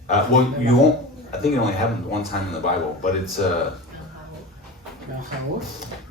Well, you won't. I think it only happened one time in the Bible, but it's Melchaot?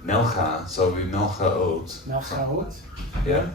Melcha, so it would be Melchaot. Melchaot? Yeah.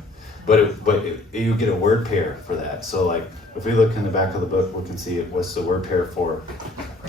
But you get a word pair for that. So like if we look in the back of the book, we can see what's the word pair for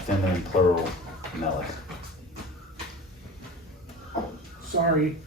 feminine plural melech. Sorry,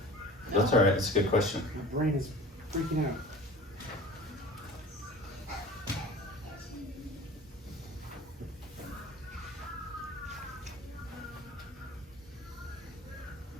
That's all right. It's a good question. my brain is freaking out.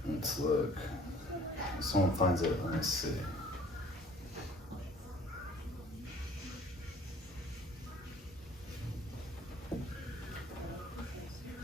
Let's look. Someone finds it. Let me see.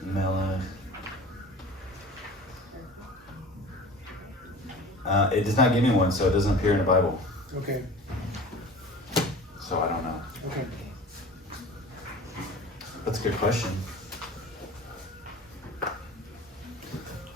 Melech. It does not give me one, so it doesn't appear in the Bible. Okay, So I don't know. okay. That's a good question.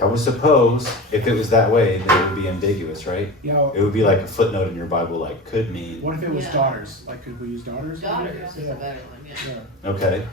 I would suppose if it was that way, then it would be ambiguous, right? Yeah, It would be like a footnote in your Bible, like could mean. what if it was Yeah. daughters? Like, could we use daughters? Daughters is Yeah. a better one, yeah, Yeah. Okay.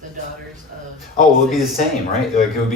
the daughters of. Oh, it would be the same, right? Like would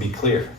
be clear.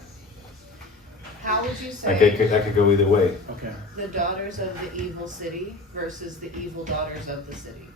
How would you Like say that could go either way. Okay. the daughters of the evil city versus the evil daughters of the city?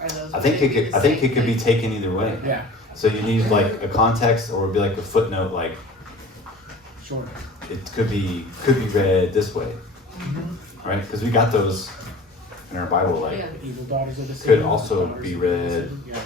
Are those? I think would it be could. the I think same it could be thing? taken either way. Yeah, So you need like a context, or it would be like a footnote. Like sure. it could be read this way, right? Because we got those in our Bible, like Yeah. The evil daughters of the city. Could also daughters be of the read- city. Yeah.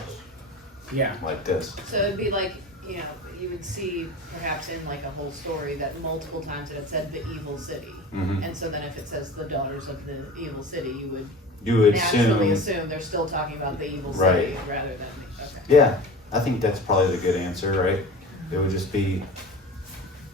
Yeah. like this. So it'd be like, you know, you would see perhaps in like a whole story that multiple times it had said the evil city. Hmm. And so then if it says the daughters of the evil city, you would You would naturally assume. assume they're still talking about the evil Right. city rather than, okay. Yeah, I think that's probably the good answer, right? It would just be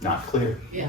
not clear. Yeah.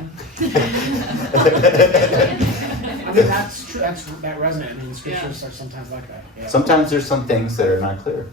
I mean, that's true. That resonates. I mean, the scriptures are sometimes like that. Yeah. Sometimes there's some things that are not clear,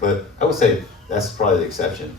but I would say that's probably the exception.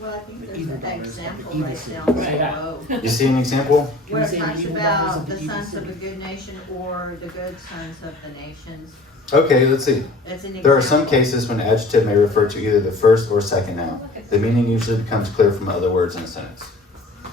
Well, I think there's Evil an daughters of example the evil right city. down Say that. below. You see an example? Can Where you it say talks evil daughters about of the the evil sons of a city? good nation or the good sons of the nations. Okay, let's see. It's an example. There are some cases when adjective may refer to either the first or second noun. The meaning usually becomes clear from other words in a sentence.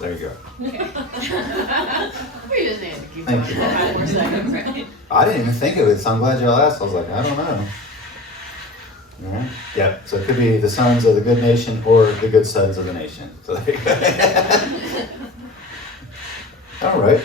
There you go. We just need to keep Thank going you. for 5 more seconds, right? I didn't even think of it, so I'm glad y'all asked. I was like, I don't know. Alright. Yeah, so it could be the sons of the good nation or the good sons of the nation. So there you go. Alright.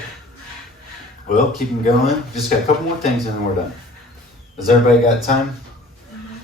Well, keep them going. Just got a couple more things and then we're done. Has everybody got time?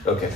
Okay.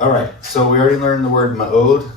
Alright, so we already learned the word ma'od.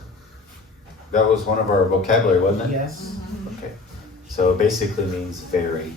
That was one of our vocabulary, wasn't it? Yes. Okay. So it basically means very.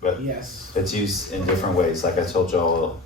But Yes. it's used in different ways. Like I told y'all,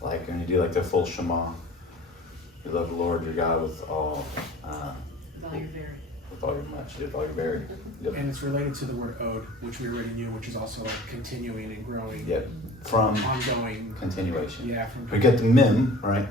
like when you do like the full Shema, you love the Lord your God with all Volume vary. with all your much, with all your very. Yep. And it's related to the word ode, which we already knew, which is also like continuing and growing, Yep. From ongoing. continuation. Yeah. From We get the mem, right?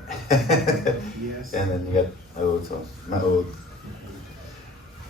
Yes. And then you get ode, so ma'od.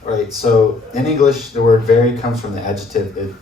Right, so in English, the word very comes from the adjective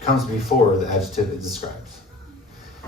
comes before the adjective it describes.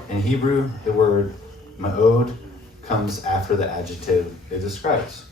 In Hebrew, the word ma'od comes after the adjective it describes.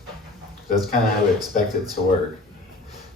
So that's kind of how we expect it to work.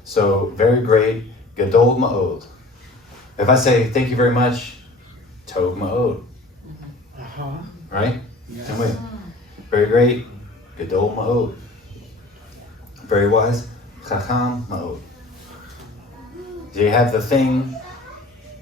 So, very great, gadol ma'od. If I say thank you very much, tov ma'od, Uh-huh. right? Yes. Same way. Very great, gadol ma'od. Very wise, chacham ma'od. So you have the thing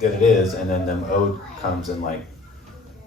that it is, and then the ma'od comes and like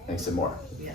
makes it more. Yeah.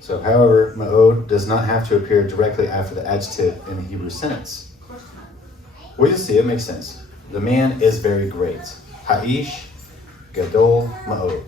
So, however, ma'od does not have to appear directly after the adjective in the Hebrew sentence. Well, you see, it makes sense. The man is very great. Ha'ish gadol ma'od.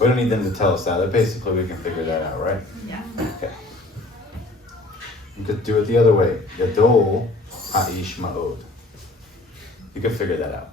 We don't need them to tell us that. Basically, we can figure that out, right? Yeah. Okay. You could do it the other way. Gadol ha'ish ma'od. You can figure that out.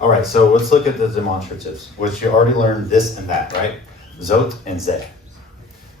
All right, so let's look at the demonstratives, which you already learned this and that, right? Zot and zeh.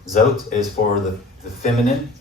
Zot is for the feminine.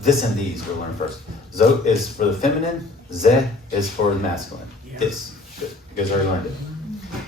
This and these we'll learn first. Zot is for the feminine. Zeh is for the masculine. Yeah. This. Good. You guys already learned it.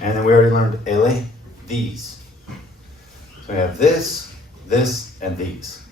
And then we already learned ele, these. So we have this, and these.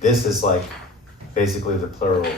This is like basically the plural.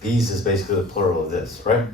These is basically the plural of this, right?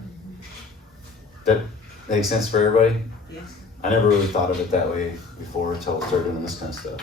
That makes sense for everybody? Yes. I never really thought of it that way before until I started doing this kind of stuff.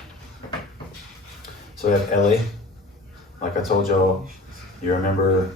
So we have ele. Like I told y'all, you remember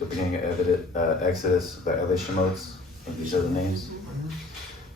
the beginning of Exodus, the Ele Shemots, and these are the names.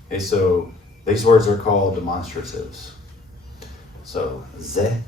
Okay, so these words are called demonstratives. So Zeh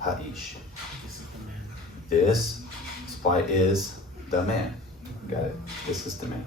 Ha'ish. This is the man. This supply is the man. Got it. This is the man.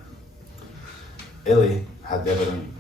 Eli Hadevarim.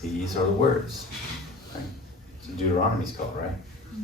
These are the words. Right? So Deuteronomy's called, right?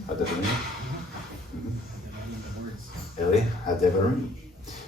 Hadevarim. Mhm. The words. Eli Hadevarim.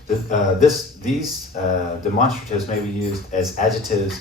These demonstratives may be used as adjectives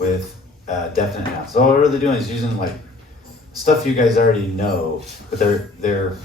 with definite nouns. So what they're doing is using like stuff you guys already know, but they're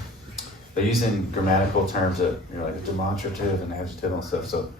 using grammatical terms that like a demonstrative and adjective and stuff. So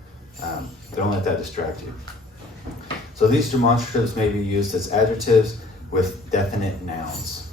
don't let that distract you. So these demonstratives may be used as adjectives with definite nouns.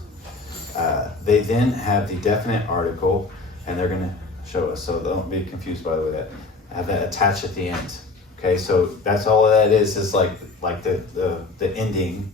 They then have the definite article, and they're going to show us. So don't be confused by the way that have that attached at the end. Okay, so that's all that is like the ending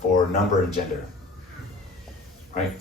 for number and gender, right?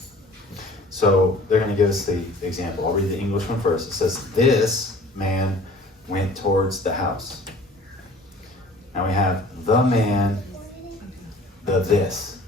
So they're going to give us the example. I'll read the English one first. It says, "This man went towards the house." Now we have the man, the this.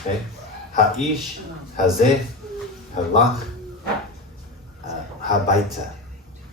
Okay, ha'ish, hazeh, halach, habaita.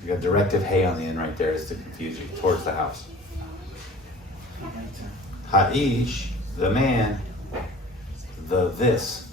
You got directive hey on the end right there is to confuse you. Towards the house. Ha'ish, the man, the this.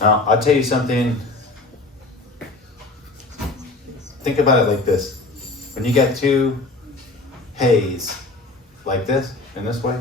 Now, I'll tell you something. Think about it like this. When you get two heys like this, in this way,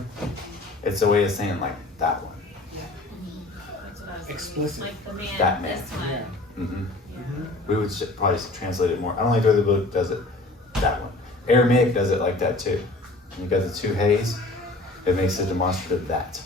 it's a way of saying like that one. That's what I was thinking. Explicit. Like the man, That man. this one. Yeah. Mm-hmm. Yeah. We would probably translate it more. I don't like the way the book does it. That one. Aramaic does it like that too. When you got the two heys, it makes a demonstrative that.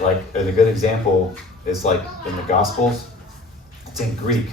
Like a good example is like in the Gospels, it's in Greek,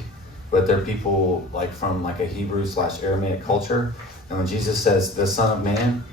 but they're people like from like a Hebrew/Aramaic culture. And when Jesus says the Son of Man,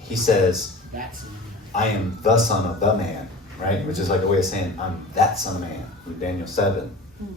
he says, That's the man. I am the Son of the Man, right? Which is like a way of saying I'm that Son of Man. From Daniel 7. And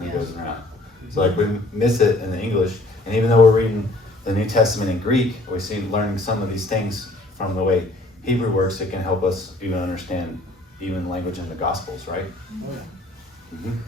he goes around. So like we miss it in the English, and even though we're reading the New Testament in Greek, we see learning some of these things from the way Hebrew works. It can help us even understand even language in the Gospels, right? Oh, yeah. Mm-hmm.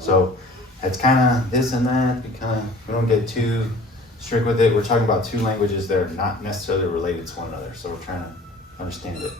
So it's kind of this and that. We don't get too strict with it. We're talking about two languages that are not necessarily related to one another, so we're trying to understand it.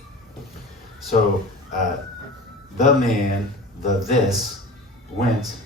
So the man, the this, went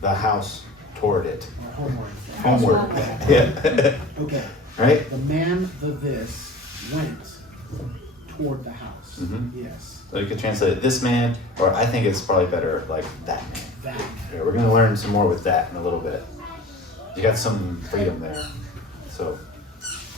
the house toward it. Homework. Homeward. Yeah. Okay. Right? The man, the this, went toward the house. Mhm. Yes, So you could translate it this man, or I think it's probably better like that man. that. Yeah, we're gonna learn some more with that in a little bit. You got some freedom there. So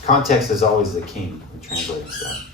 context is always the king in translating stuff.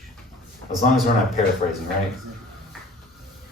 As long as we're not paraphrasing, right?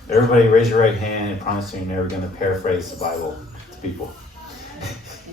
Everybody raise your right hand and promise you're never gonna paraphrase the Bible to people.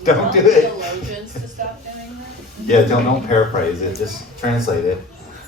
Don't do it. Theologians to stop doing that? Yeah, don't paraphrase it, just translate it.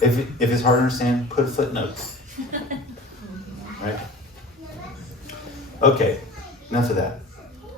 If it's hard to understand, put footnotes. Right? Okay, enough of that.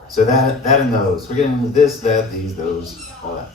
So that and those. We're getting into this, that, these, those, all that.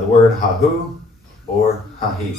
The word hahu or hahi.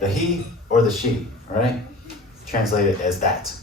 The he or the she, right? Translated as that.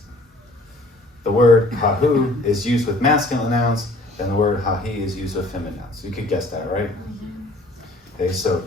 The word hahu is used with masculine nouns, and the word hahi is used with feminine nouns. You could guess that, right? Okay, so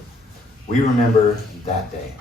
we remember that day.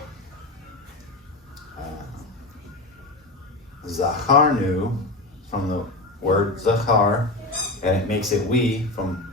Zacharnu, from the word zachar, and it makes it we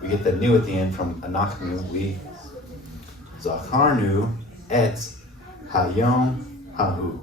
get the nu at the end from anachnu, we. Zacharnu et hayom hahu.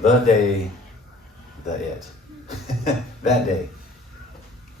The day, the it. That day.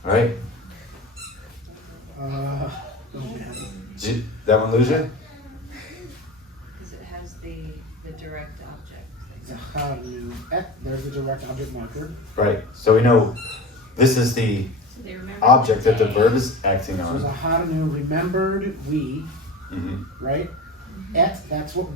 Right? Oh man. Did that one lose you? Because it has the direct object. Zacharu et, there's the direct object marker. Right. So we know this is the So they remember object that the day. verb is acting So on. Zaharnu, remembered we, Mhm. right? Et, that's what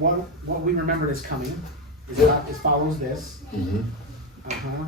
we remembered is coming. It follows this. Mhm. Uh-huh.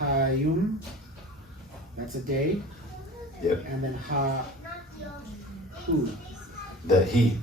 Hayum, that's a day. Yep. And then who, The he.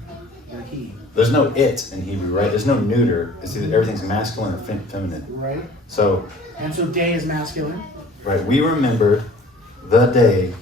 the he, There's no it in Hebrew, right? There's no neuter. It's either everything's masculine or feminine. right? So, And so day is masculine, right, we remembered the day,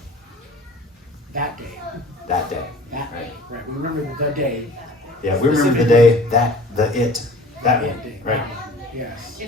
that day, that day. that day, right? We remember the day, Yeah, we remember the day, that that one, day, right? yes.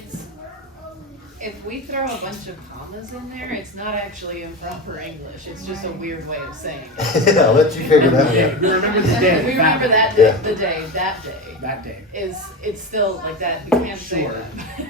If we throw a bunch of commas in there, it's not actually improper English, it's just a weird way of saying it. I'll let you figure that Okay, out. we remember the day. We remember that Yeah. day, the day, that day, That day, it's still like that, you can't say Sure.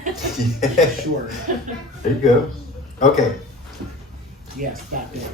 that. sure, There you go. Okay. yes, that day.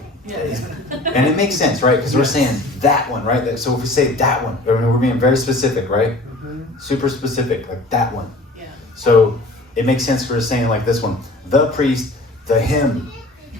And it makes sense, right? Because we're saying that one, right? So if we say that one, I mean, we're being very specific, right? Mhm. Super specific, like that one. Yeah. So it makes sense for saying like this one, the priest, the hymn,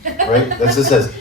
right? That's what it says.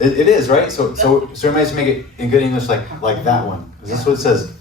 It is, right? So everybody should make it in good English like that one. 'Cause that's what it says.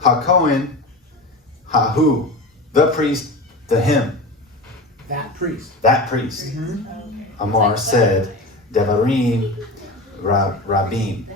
Ha-Kohen, ha-hu, the priest, the hymn, That priest. that priest. Mhm. Amar said, Devarim, Rabim,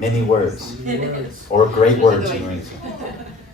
many words, Many words. or great words. you know.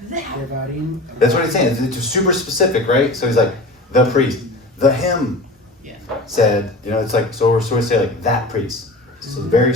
Devarim. That's what he's saying. It's super specific, right? So he's like, the priest, the hymn Yeah. said, it's like, so we say like that priest. So very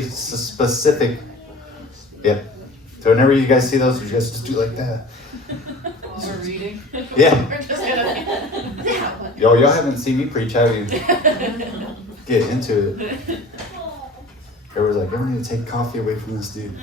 specific. Yep. So whenever you guys see those, you guys just do like that. While we're reading. Yeah. We're just gonna. That one. Y'all haven't seen me preach, have you? Get into it. Everyone's like, I need to take coffee away from this dude.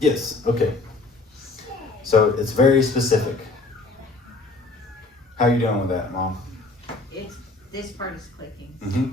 Yes, okay. So it's very specific. How you doing with that, Mom? This part is clicking. Mm-hmm.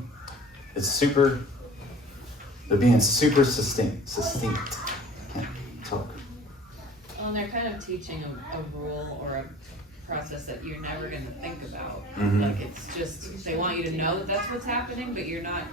They're being super succinct. Can't talk. Well, and they're kind of teaching a rule or a process that you're never gonna think about. Mhm. Like, it's just, they want you to know that that's what's happening, but you're not,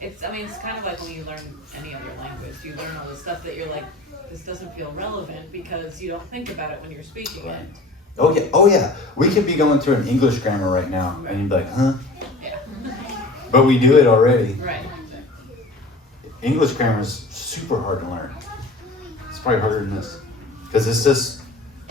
it's kind of like when you learn any other language. You learn all this stuff that you're like, this doesn't feel relevant because you don't think about it when you're speaking it. Oh yeah. We could be going through an English grammar right now, and you'd be like, huh? Yeah. But we do it already. Right. English grammar is super hard to learn. It's probably harder than this. Because it's just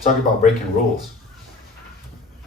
talking about breaking rules.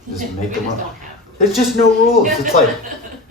Just make We them just up. don't have. There's just no rules. It's like,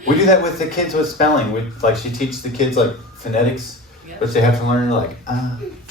we do that with the kids with spelling. She teaches the kids like phonetics, Yep. but they have to learn like,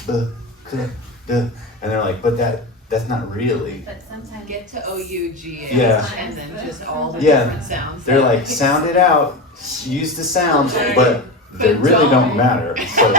b, k, d. And they're like, but that's not really. But sometimes. Get to O-U-G-H, Yeah. and then just all the Yeah. different sounds. They're like, sound it out, use the sounds, but they But really don't don't. matter. So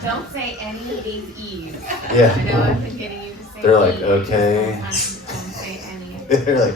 Don't say any of these E's. I know yeah, I've been getting you to say they're like, E's. okay. Don't say any. They're like,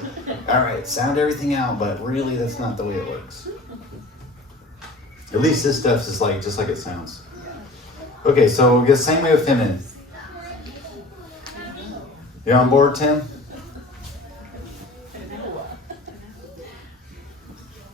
all right, sound everything out, but really that's not the way it works. At least this stuff is like just like it sounds. Okay, so we get the same way with feminine. You on board, Tim?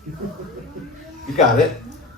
You got it.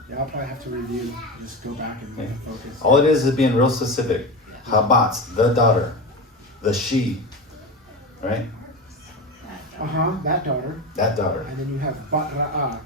Yeah, I'll probably have to review, just go back and focus. All it is being real specific. Habatz, the daughter, the she, right? Uh-huh, that daughter. That daughter. And then you have Batra'ah,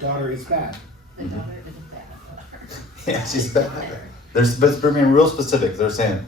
daughter is bad. The daughter is a bad daughter. Yeah, she's bad. They're being real specific. They're saying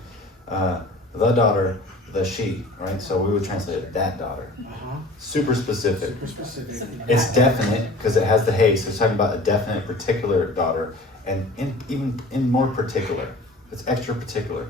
the daughter, the she, right? So we would translate it that daughter. Uh-huh, Super specific. super specific. It's definite because it has the hey, so it's talking about a definite particular daughter, and even in more particular. It's extra particular.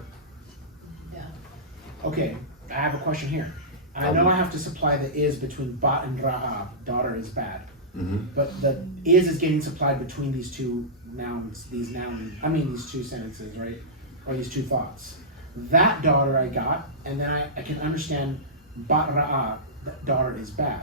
Okay, I have a question here. I know I have to supply the is between Bat and Ra'ah, daughter is bad. Mm-hmm. But the is getting supplied between these two nouns, these two sentences, right? Or these two thoughts. That daughter I got, and then I can understand Bat Ra'ah, that daughter is bad.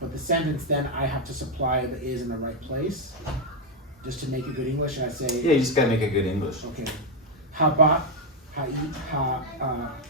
But the sentence then I have to supply the is in the right place, just to make it good English, and I say, Yeah, you just gotta make it good English. okay, Habat,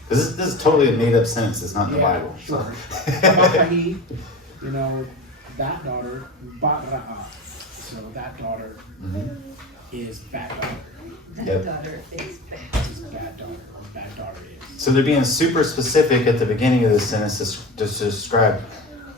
This is totally a made up sentence. It's not in the Yeah, Bible. sure. So. Habahi, that daughter, Bat Ra'ah. So that daughter is bad daughter. That Yep. daughter is bad. Is bad daughter, or bad daughter is. So they're being super specific at the beginning of this sentence to describe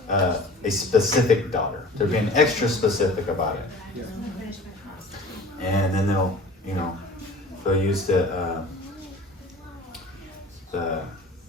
a specific daughter. They're being extra specific about it. Yeah. And then they'll use the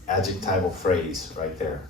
adjectival phrase right there.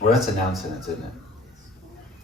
Well, that's a noun sentence, isn't it?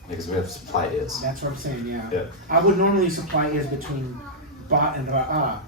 Because we have supply is. That's what I'm saying, yeah. Yeah. I would normally supply is between Bat and Ra'ah.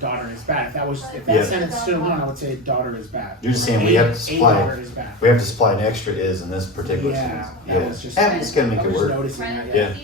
Daughter is bad. If that Yeah. sentence stood alone, I would say daughter is bad. You're just saying we have to A supply. daughter is bad. We have to supply an extra is in this particular Yeah, sentence. that was just. I'm just gonna make I it was work. noticing that, Yeah.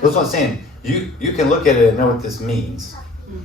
That's what I'm saying. You can look at it and know what this means,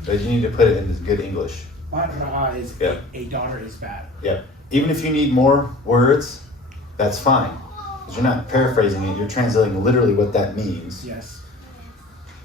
but you need to put it in good English. Bat Ra'ah is Yeah. a daughter is bad. Yeah. Even if you need more words, that's fine. Because you're not paraphrasing it, you're translating literally what that means. Yes.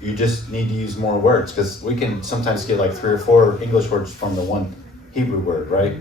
You just need to use more words because we can sometimes get like 3 or 4 English words from the one Hebrew word, right?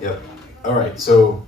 Yep. All right. So,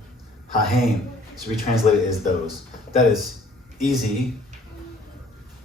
hahem should be translated as those. That is easy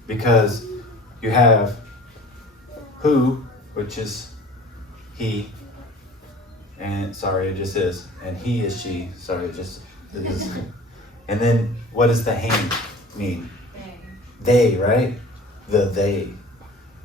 because you have who, which is he, and sorry, it just is, and he is she. Sorry, it just it is. And then what does the ham mean? They, right? The they.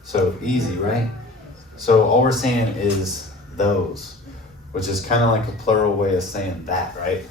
So easy, right? So all we're saying is those, which is kind of like a plural way of saying that, right?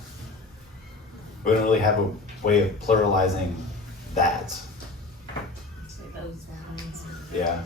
We don't really have a way of pluralizing that. Say those ones. Yeah.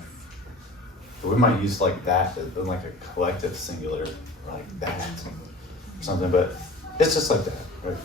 But we might use like that in like a collective singular, like that or something, but it's just like that, right?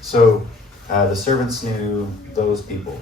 So the servants knew those people.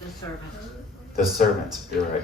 The servant. The servant, you're right.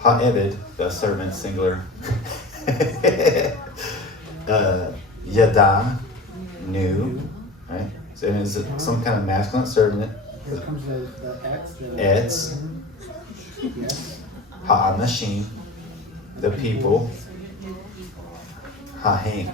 Ha'ebed, the servant, singular. Yada, knew, right? So, and is it some kind of masculine servant? Here comes the X. Etz. Yes. Ha'anashim, the people. Ha'hem,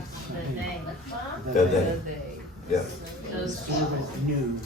The the they. they. Yeah. The servant knew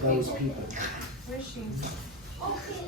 those people.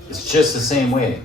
It's just the same way,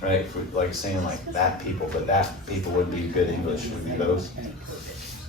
right? If we, like saying like that people, but that people wouldn't be good English. It would be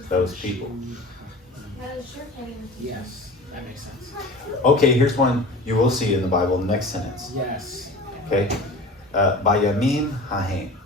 those people. Yes, that makes sense. Okay, here's one you will see in the Bible. The next sentence. Yes. Okay, Bayamim Hahem.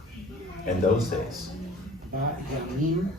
In those days. Ba Yamim.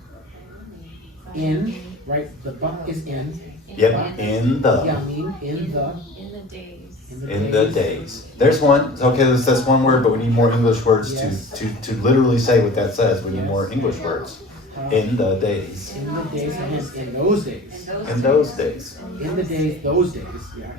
In, right? The ba is in. Yep. In the. Yamim, in the. In the days. In the days. There's one. Okay, that's one word, but we need more English words Yes. to literally say what that says. We need more English words. In the days. In the days, and in those days. In those days. In the days, those days, yeah.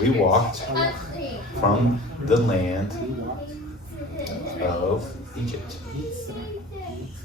We walked from the land We walked. of Egypt.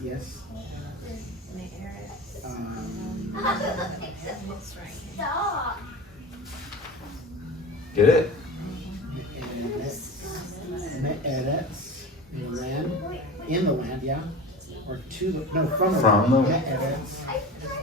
Yes. Get it? Me'eretz, in the land, yeah, or to the, no, from the From land. the- Me'eretz,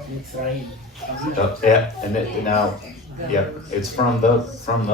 Mitzrayim. Yeah, and it, now, yep, it's from the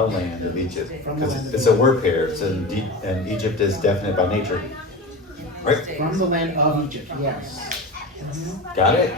land of Egypt. From the Because land of it's a word pair. It's and Egypt is definite by nature. Right? From the land of Egypt, yes. Got it?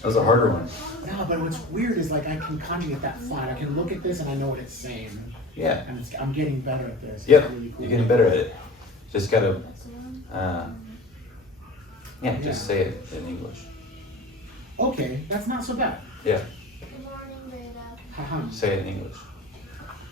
That was a harder one. No, but what's weird is like I can conjugate that fine. I can look at this and I know what it's saying, Yeah. and I'm getting better at this. It's Yep. really cool. You're getting better at it. Just gotta, just say it in English. Okay, that's not so bad. Yeah, Haha. say it in English.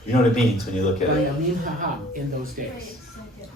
You know what it means when you look at it. Bayamim haha, in those days.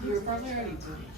You were probably already doing it.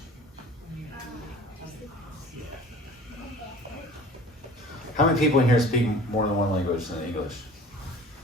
How many people in here speak more than one language than English?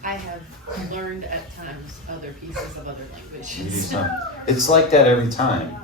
I have learned at times other pieces of other You do languages. some. It's like that every time.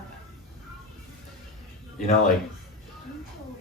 You know, like,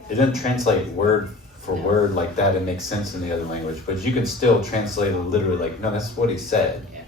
it doesn't translate word for word like that and make sense in the other language, but you can still translate it literally like, no, that's what he said. Yeah.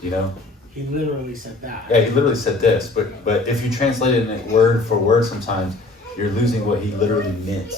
You know? He literally said that. Yeah, he literally said this, but if you translate it in word for word sometimes, you're losing what he literally meant.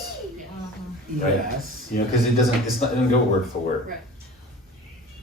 Right. Yes. You know, because it doesn't go word for word. Right.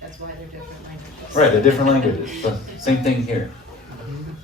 That's why they're different languages. Right, they're different languages. So, same thing here.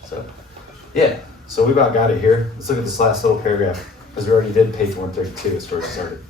So, yeah. So we about got it here. Let's look at this last little paragraph because we already did page 132 as where it started.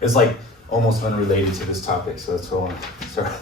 It's like almost unrelated to this topic, so that's what I want to start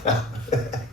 with.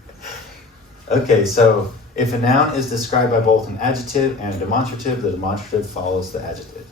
Okay, so if a noun is described by both an adjective and a demonstrative, the demonstrative follows the adjective.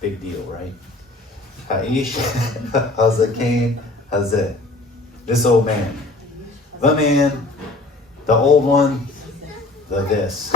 Big deal, right? Ha'ish, Hazakin, Hazeh. This old man. The man, the old one, the this.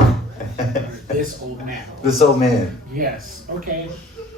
This old man. This old man. Yes. Okay.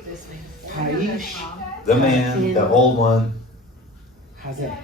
This means. Haish, The man, the old one, Hazeh.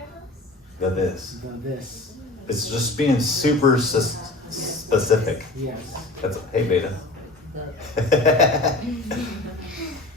the this. The this. It's just being super specific. Yes. That's hey beta.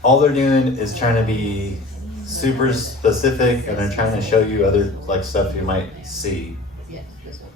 All they're doing is trying to be super specific, and they're trying to show you other like stuff you might see. Yeah, this one.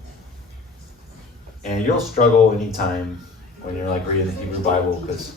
And you'll struggle anytime when you're like reading the Hebrew Bible because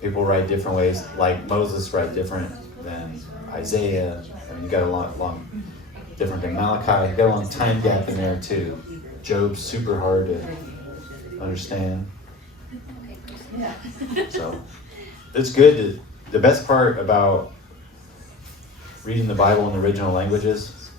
people write different ways. Like Moses write different than Isaiah. I mean, you got a long different than Malachi. You got a long time gap in there too. Job's super hard to understand. So it's good. The best part about reading the Bible in the original languages,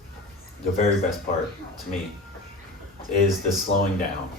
the very best part to me, is the slowing down.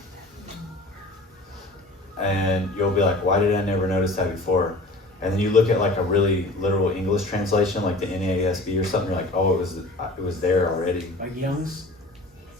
And you'll be like, why did I never notice that before? And then you look at like a really literal English translation, like the NASB or something, you're like, oh, it was there already. Like Young's.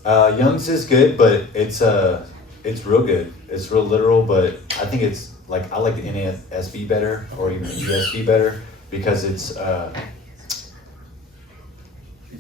Young's is good, but it's real good. It's real literal, but I think it's like, I like the NASB better, or even the ESV better, because it's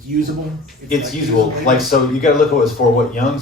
usable. it's usable. Like, so you got to look at what it's for. What Young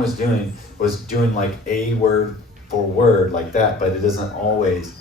was doing was doing like a word for word like that, but it doesn't always.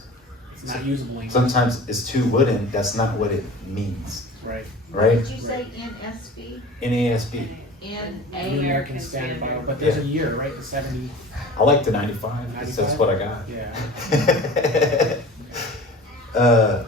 It's not usable English. Sometimes it's too wooden. That's not what it means, Right. right? Did you say NSB? NASB. New N-A? American Standard Bible, but there's a year, right? The 70. I like the 95 because that's 95? what I got. Yeah.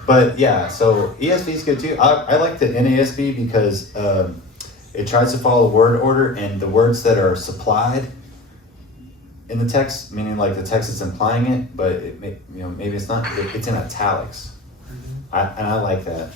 But yeah, so ESV is good too. I like the NASB because it tries to follow the word order, and the words that are supplied in the text, meaning like the text is implying it, but maybe it's not. It's in italics, and I like that.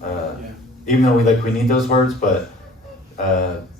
Yeah. Even though we need those words, but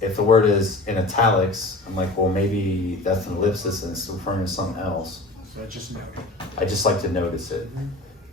if the word is in italics, I'm like, well, maybe that's an ellipsis and it's referring to something else. So just note it. I just like to notice it.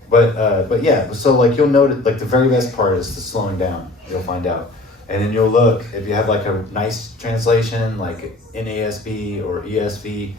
But yeah, so like you'll notice, like the very best part is the slowing down. You'll find out, and then you'll look if you have like a nice translation like NASB or ESV,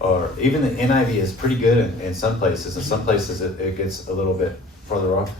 or even the NIV is pretty good in some places. In some places it gets a little bit further off.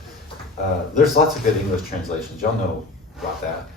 There's lots of good English translations. Y'all know about that.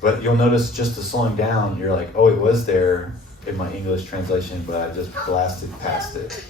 But you'll notice just the slowing down, you're like, oh, it was there in my English translation, but I just blasted past it.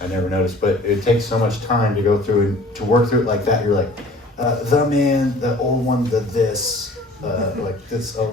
I never noticed, but it takes so much time to go through and to work through it like that. You're like, the man, the old one, the this, like this. Oh,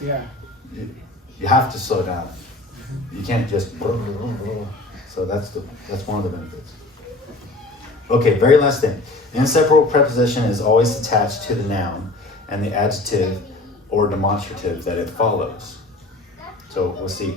Yeah. you have to slow down. You can't just. So that's one of the benefits. Okay, very last thing. The inseparable preposition is always attached to the noun and the adjective or demonstrative that it follows. So we'll see.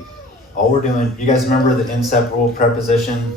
All we're doing, you guys remember the inseparable prepositions?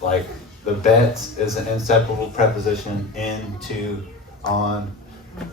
Like the bet is an inseparable preposition, in, to, on.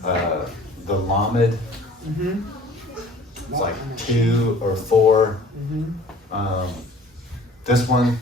The lamed, Mm-hmm. it's like to or for. Mm-hmm. This one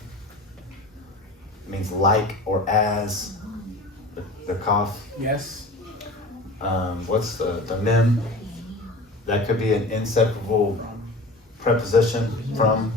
means like or as. The cough. Yes. What's the mem? That could be an inseparable preposition from.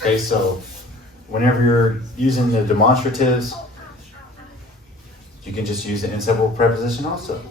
Okay, so whenever you're using the demonstratives, you can just use the inseparable preposition also.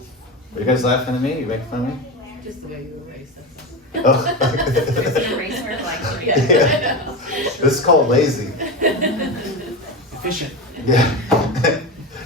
Are you guys laughing at me? You making fun of me? Just the way you erase it. Oh. There's an erase word like three. Yeah. This is called lazy. Efficient. Yeah.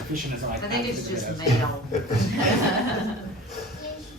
Efficient is like. I think it's just male.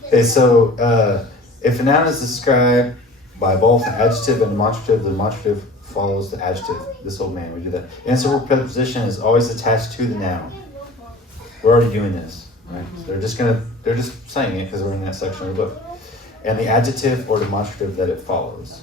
Okay, so if a noun is described by both an adjective and demonstrative, the demonstrative follows the adjective. This old man, we do that. Inseparable preposition is always attached to the noun. We're already doing this, right? So they're just saying it because we're in that section of the book. And the adjective or demonstrative that it follows.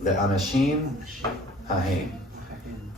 The anashim haim.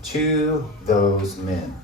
To those men.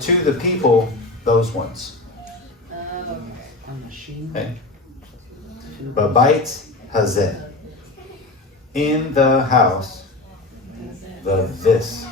To the people, those ones. Okay. Babait hazeh. In the house, the this.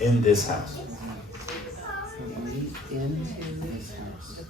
In this house. In this house.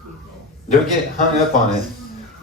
Don't get hung up on it.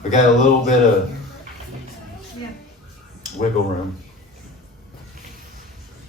We got a little bit of wiggle room.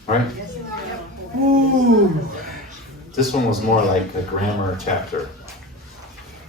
All right? Ooh. This one was more like a grammar chapter.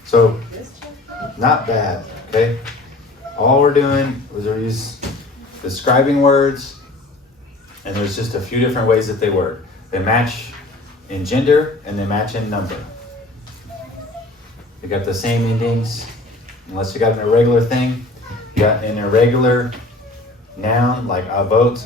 So, not bad, okay? All we're doing was we're describing words, and there's just a few different ways that they work. They match in gender, and they match in number. They got the same endings, unless you got an irregular thing. You got an irregular noun, like avot,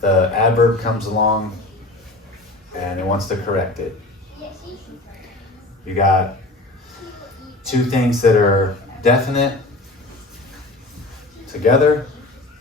the adverb comes along, and it wants to correct it. You got two things that are definite together.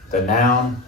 The noun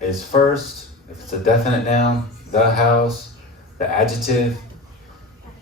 is first. If it's a definite noun, the house. The adjective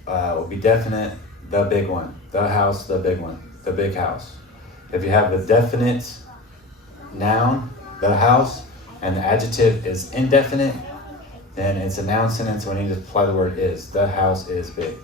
will be definite, the big one. The house, the big one. The big house. If you have the definite noun, the house, and the adjective is indefinite, then it's a noun sentence when you just apply the word is. The house is big.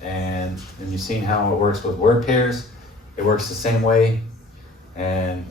And you've seen how it works with word pairs. It works the same way. And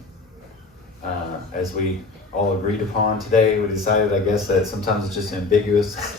as we all agreed upon today, we decided, I guess, that sometimes it's just ambiguous.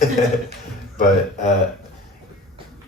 But,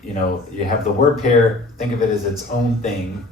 you have the word pair, think of it as its own thing.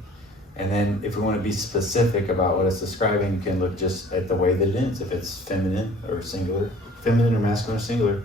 And then if we want to be specific about what it's describing, you can look just at the way that it ends. If it's feminine or singular, feminine or masculine or singular.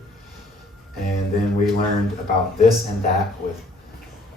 And then we learned about this and that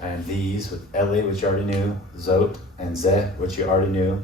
and these with Ele, which you already knew, Zot, and Zeh, which you already knew.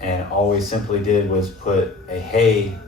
And all we simply did was put a hey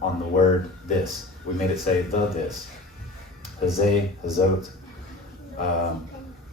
on the word this. We made it say the this. Hazeh, Hazot.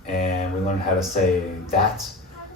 And we learned how to say that,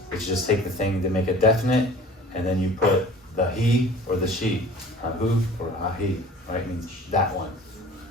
which is just take the thing to make it definite, and then you put the he or the she, hahu or hahi, right? It means that one.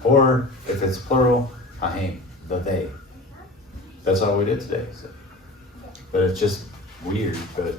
Or if it's plural, hahim, the they. That's all we did today. So. But it's just weird, but.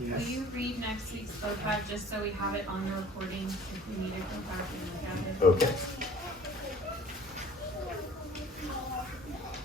Will you read next week's vocab just so we have it on the recording if we need to go back and look at it? Okay.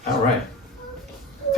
All right.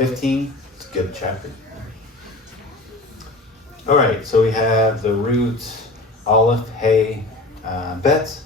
15. It's a good chapter. All right, so we have the root aleph, hey, bet.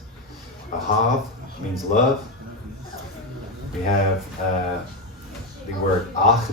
Ahav means love. We have the word ach,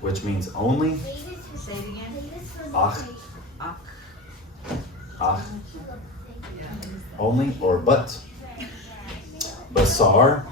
which means only. Say it again. Ach, Ach. ach, only or but. Basar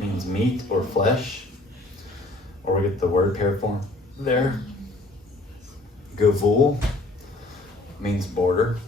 means meat or flesh, or we get the word paired form there. Gavul means border,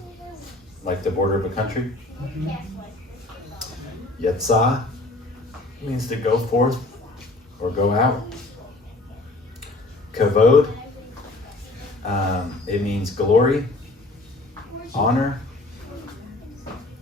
like the border of a country. Yetzah means to go forth or go out. Kavod, it means glory, honor,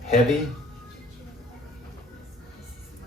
heavy,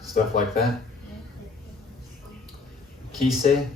stuff like that. Kiseh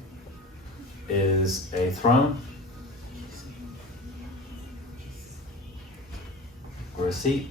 is a throne or a seat.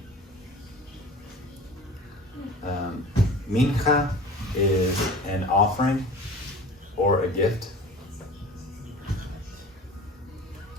Mincha is an offering or a gift.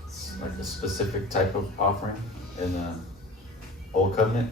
It's like a specific type of offering in the Old Covenant,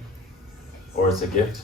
or it's a gift.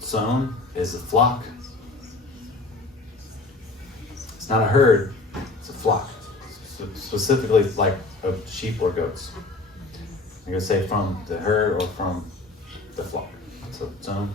Tzon is a flock. It's not a herd, it's a flock. Specifically like of sheep or goats. I'm gonna say from the herd or from the flock. So tzon.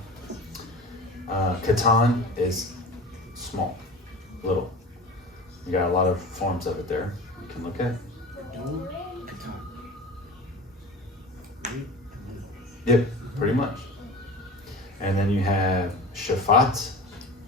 Katan is small, little. You got a lot of forms of it there you can look at. Dom, Katan. Right? Yep, pretty much. And then you have Shaphat,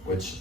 which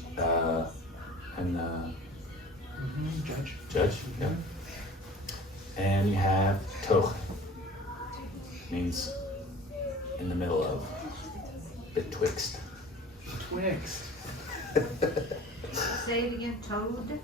and judge, yeah. And you have Toch, means in the middle of, betwixt. Twixt. Say it again. Toad.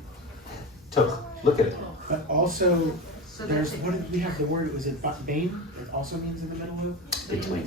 Toch, look at it. But also, So there's, that's what did we have the word, was it bane? It also means in the middle of? Between.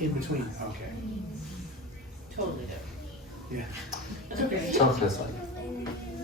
In between, okay. Totally different. Yeah. It's okay. Toch is like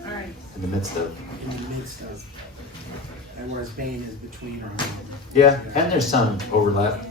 Alright. in the midst of. In the midst of. And whereas bane is between or. Yeah, and there's some overlap.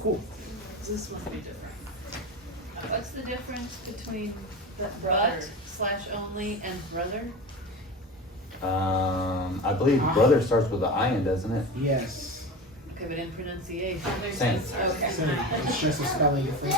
Cool. This one will be different. What's the difference between but / only and brother? I believe brother starts with an ayin, doesn't it? Yes. Okay, but in pronunciation. Same. Okay. So it's just a spelling difference.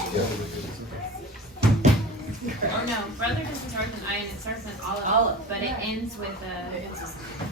Oh no, brother doesn't start with an I and it starts with olive. Olive, But it ends with a.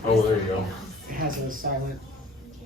Oh, there you go. It has a silent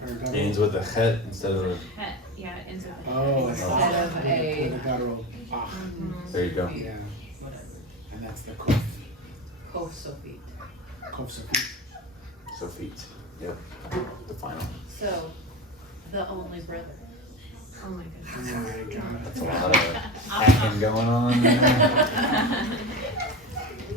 or a It guttural. ends with a het instead of a. Het. Yeah, it ends with a. Oh, Instead of with a- with a guttural. Ah, There you go. yeah. Whatever. And that's the kof. Kof Sofit. Kof sofit. So feet. Yep. The final. So, the only brother. Oh my Oh goodness. my god. That's a lot of hacking going on there.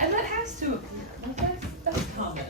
And that has to, that's common.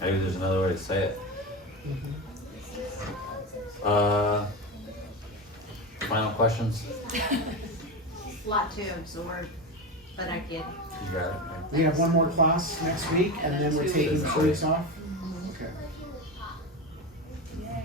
Maybe there's another way to say it. Final questions? Lot to absorb, but I get it. You got it. We have one more class next week and then we're taking 2 weeks off. Okay. Yay.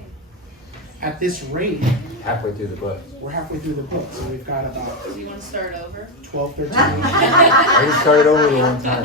At this rate, Halfway through the book. we're halfway through the book, so we've got about Do you wanna start over? 12, 13 weeks. I just started over a long time.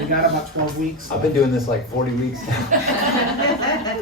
We got about 12 weeks. I've been doing this like 40 weeks now. Yeah,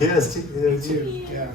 Yes, me too, yeah.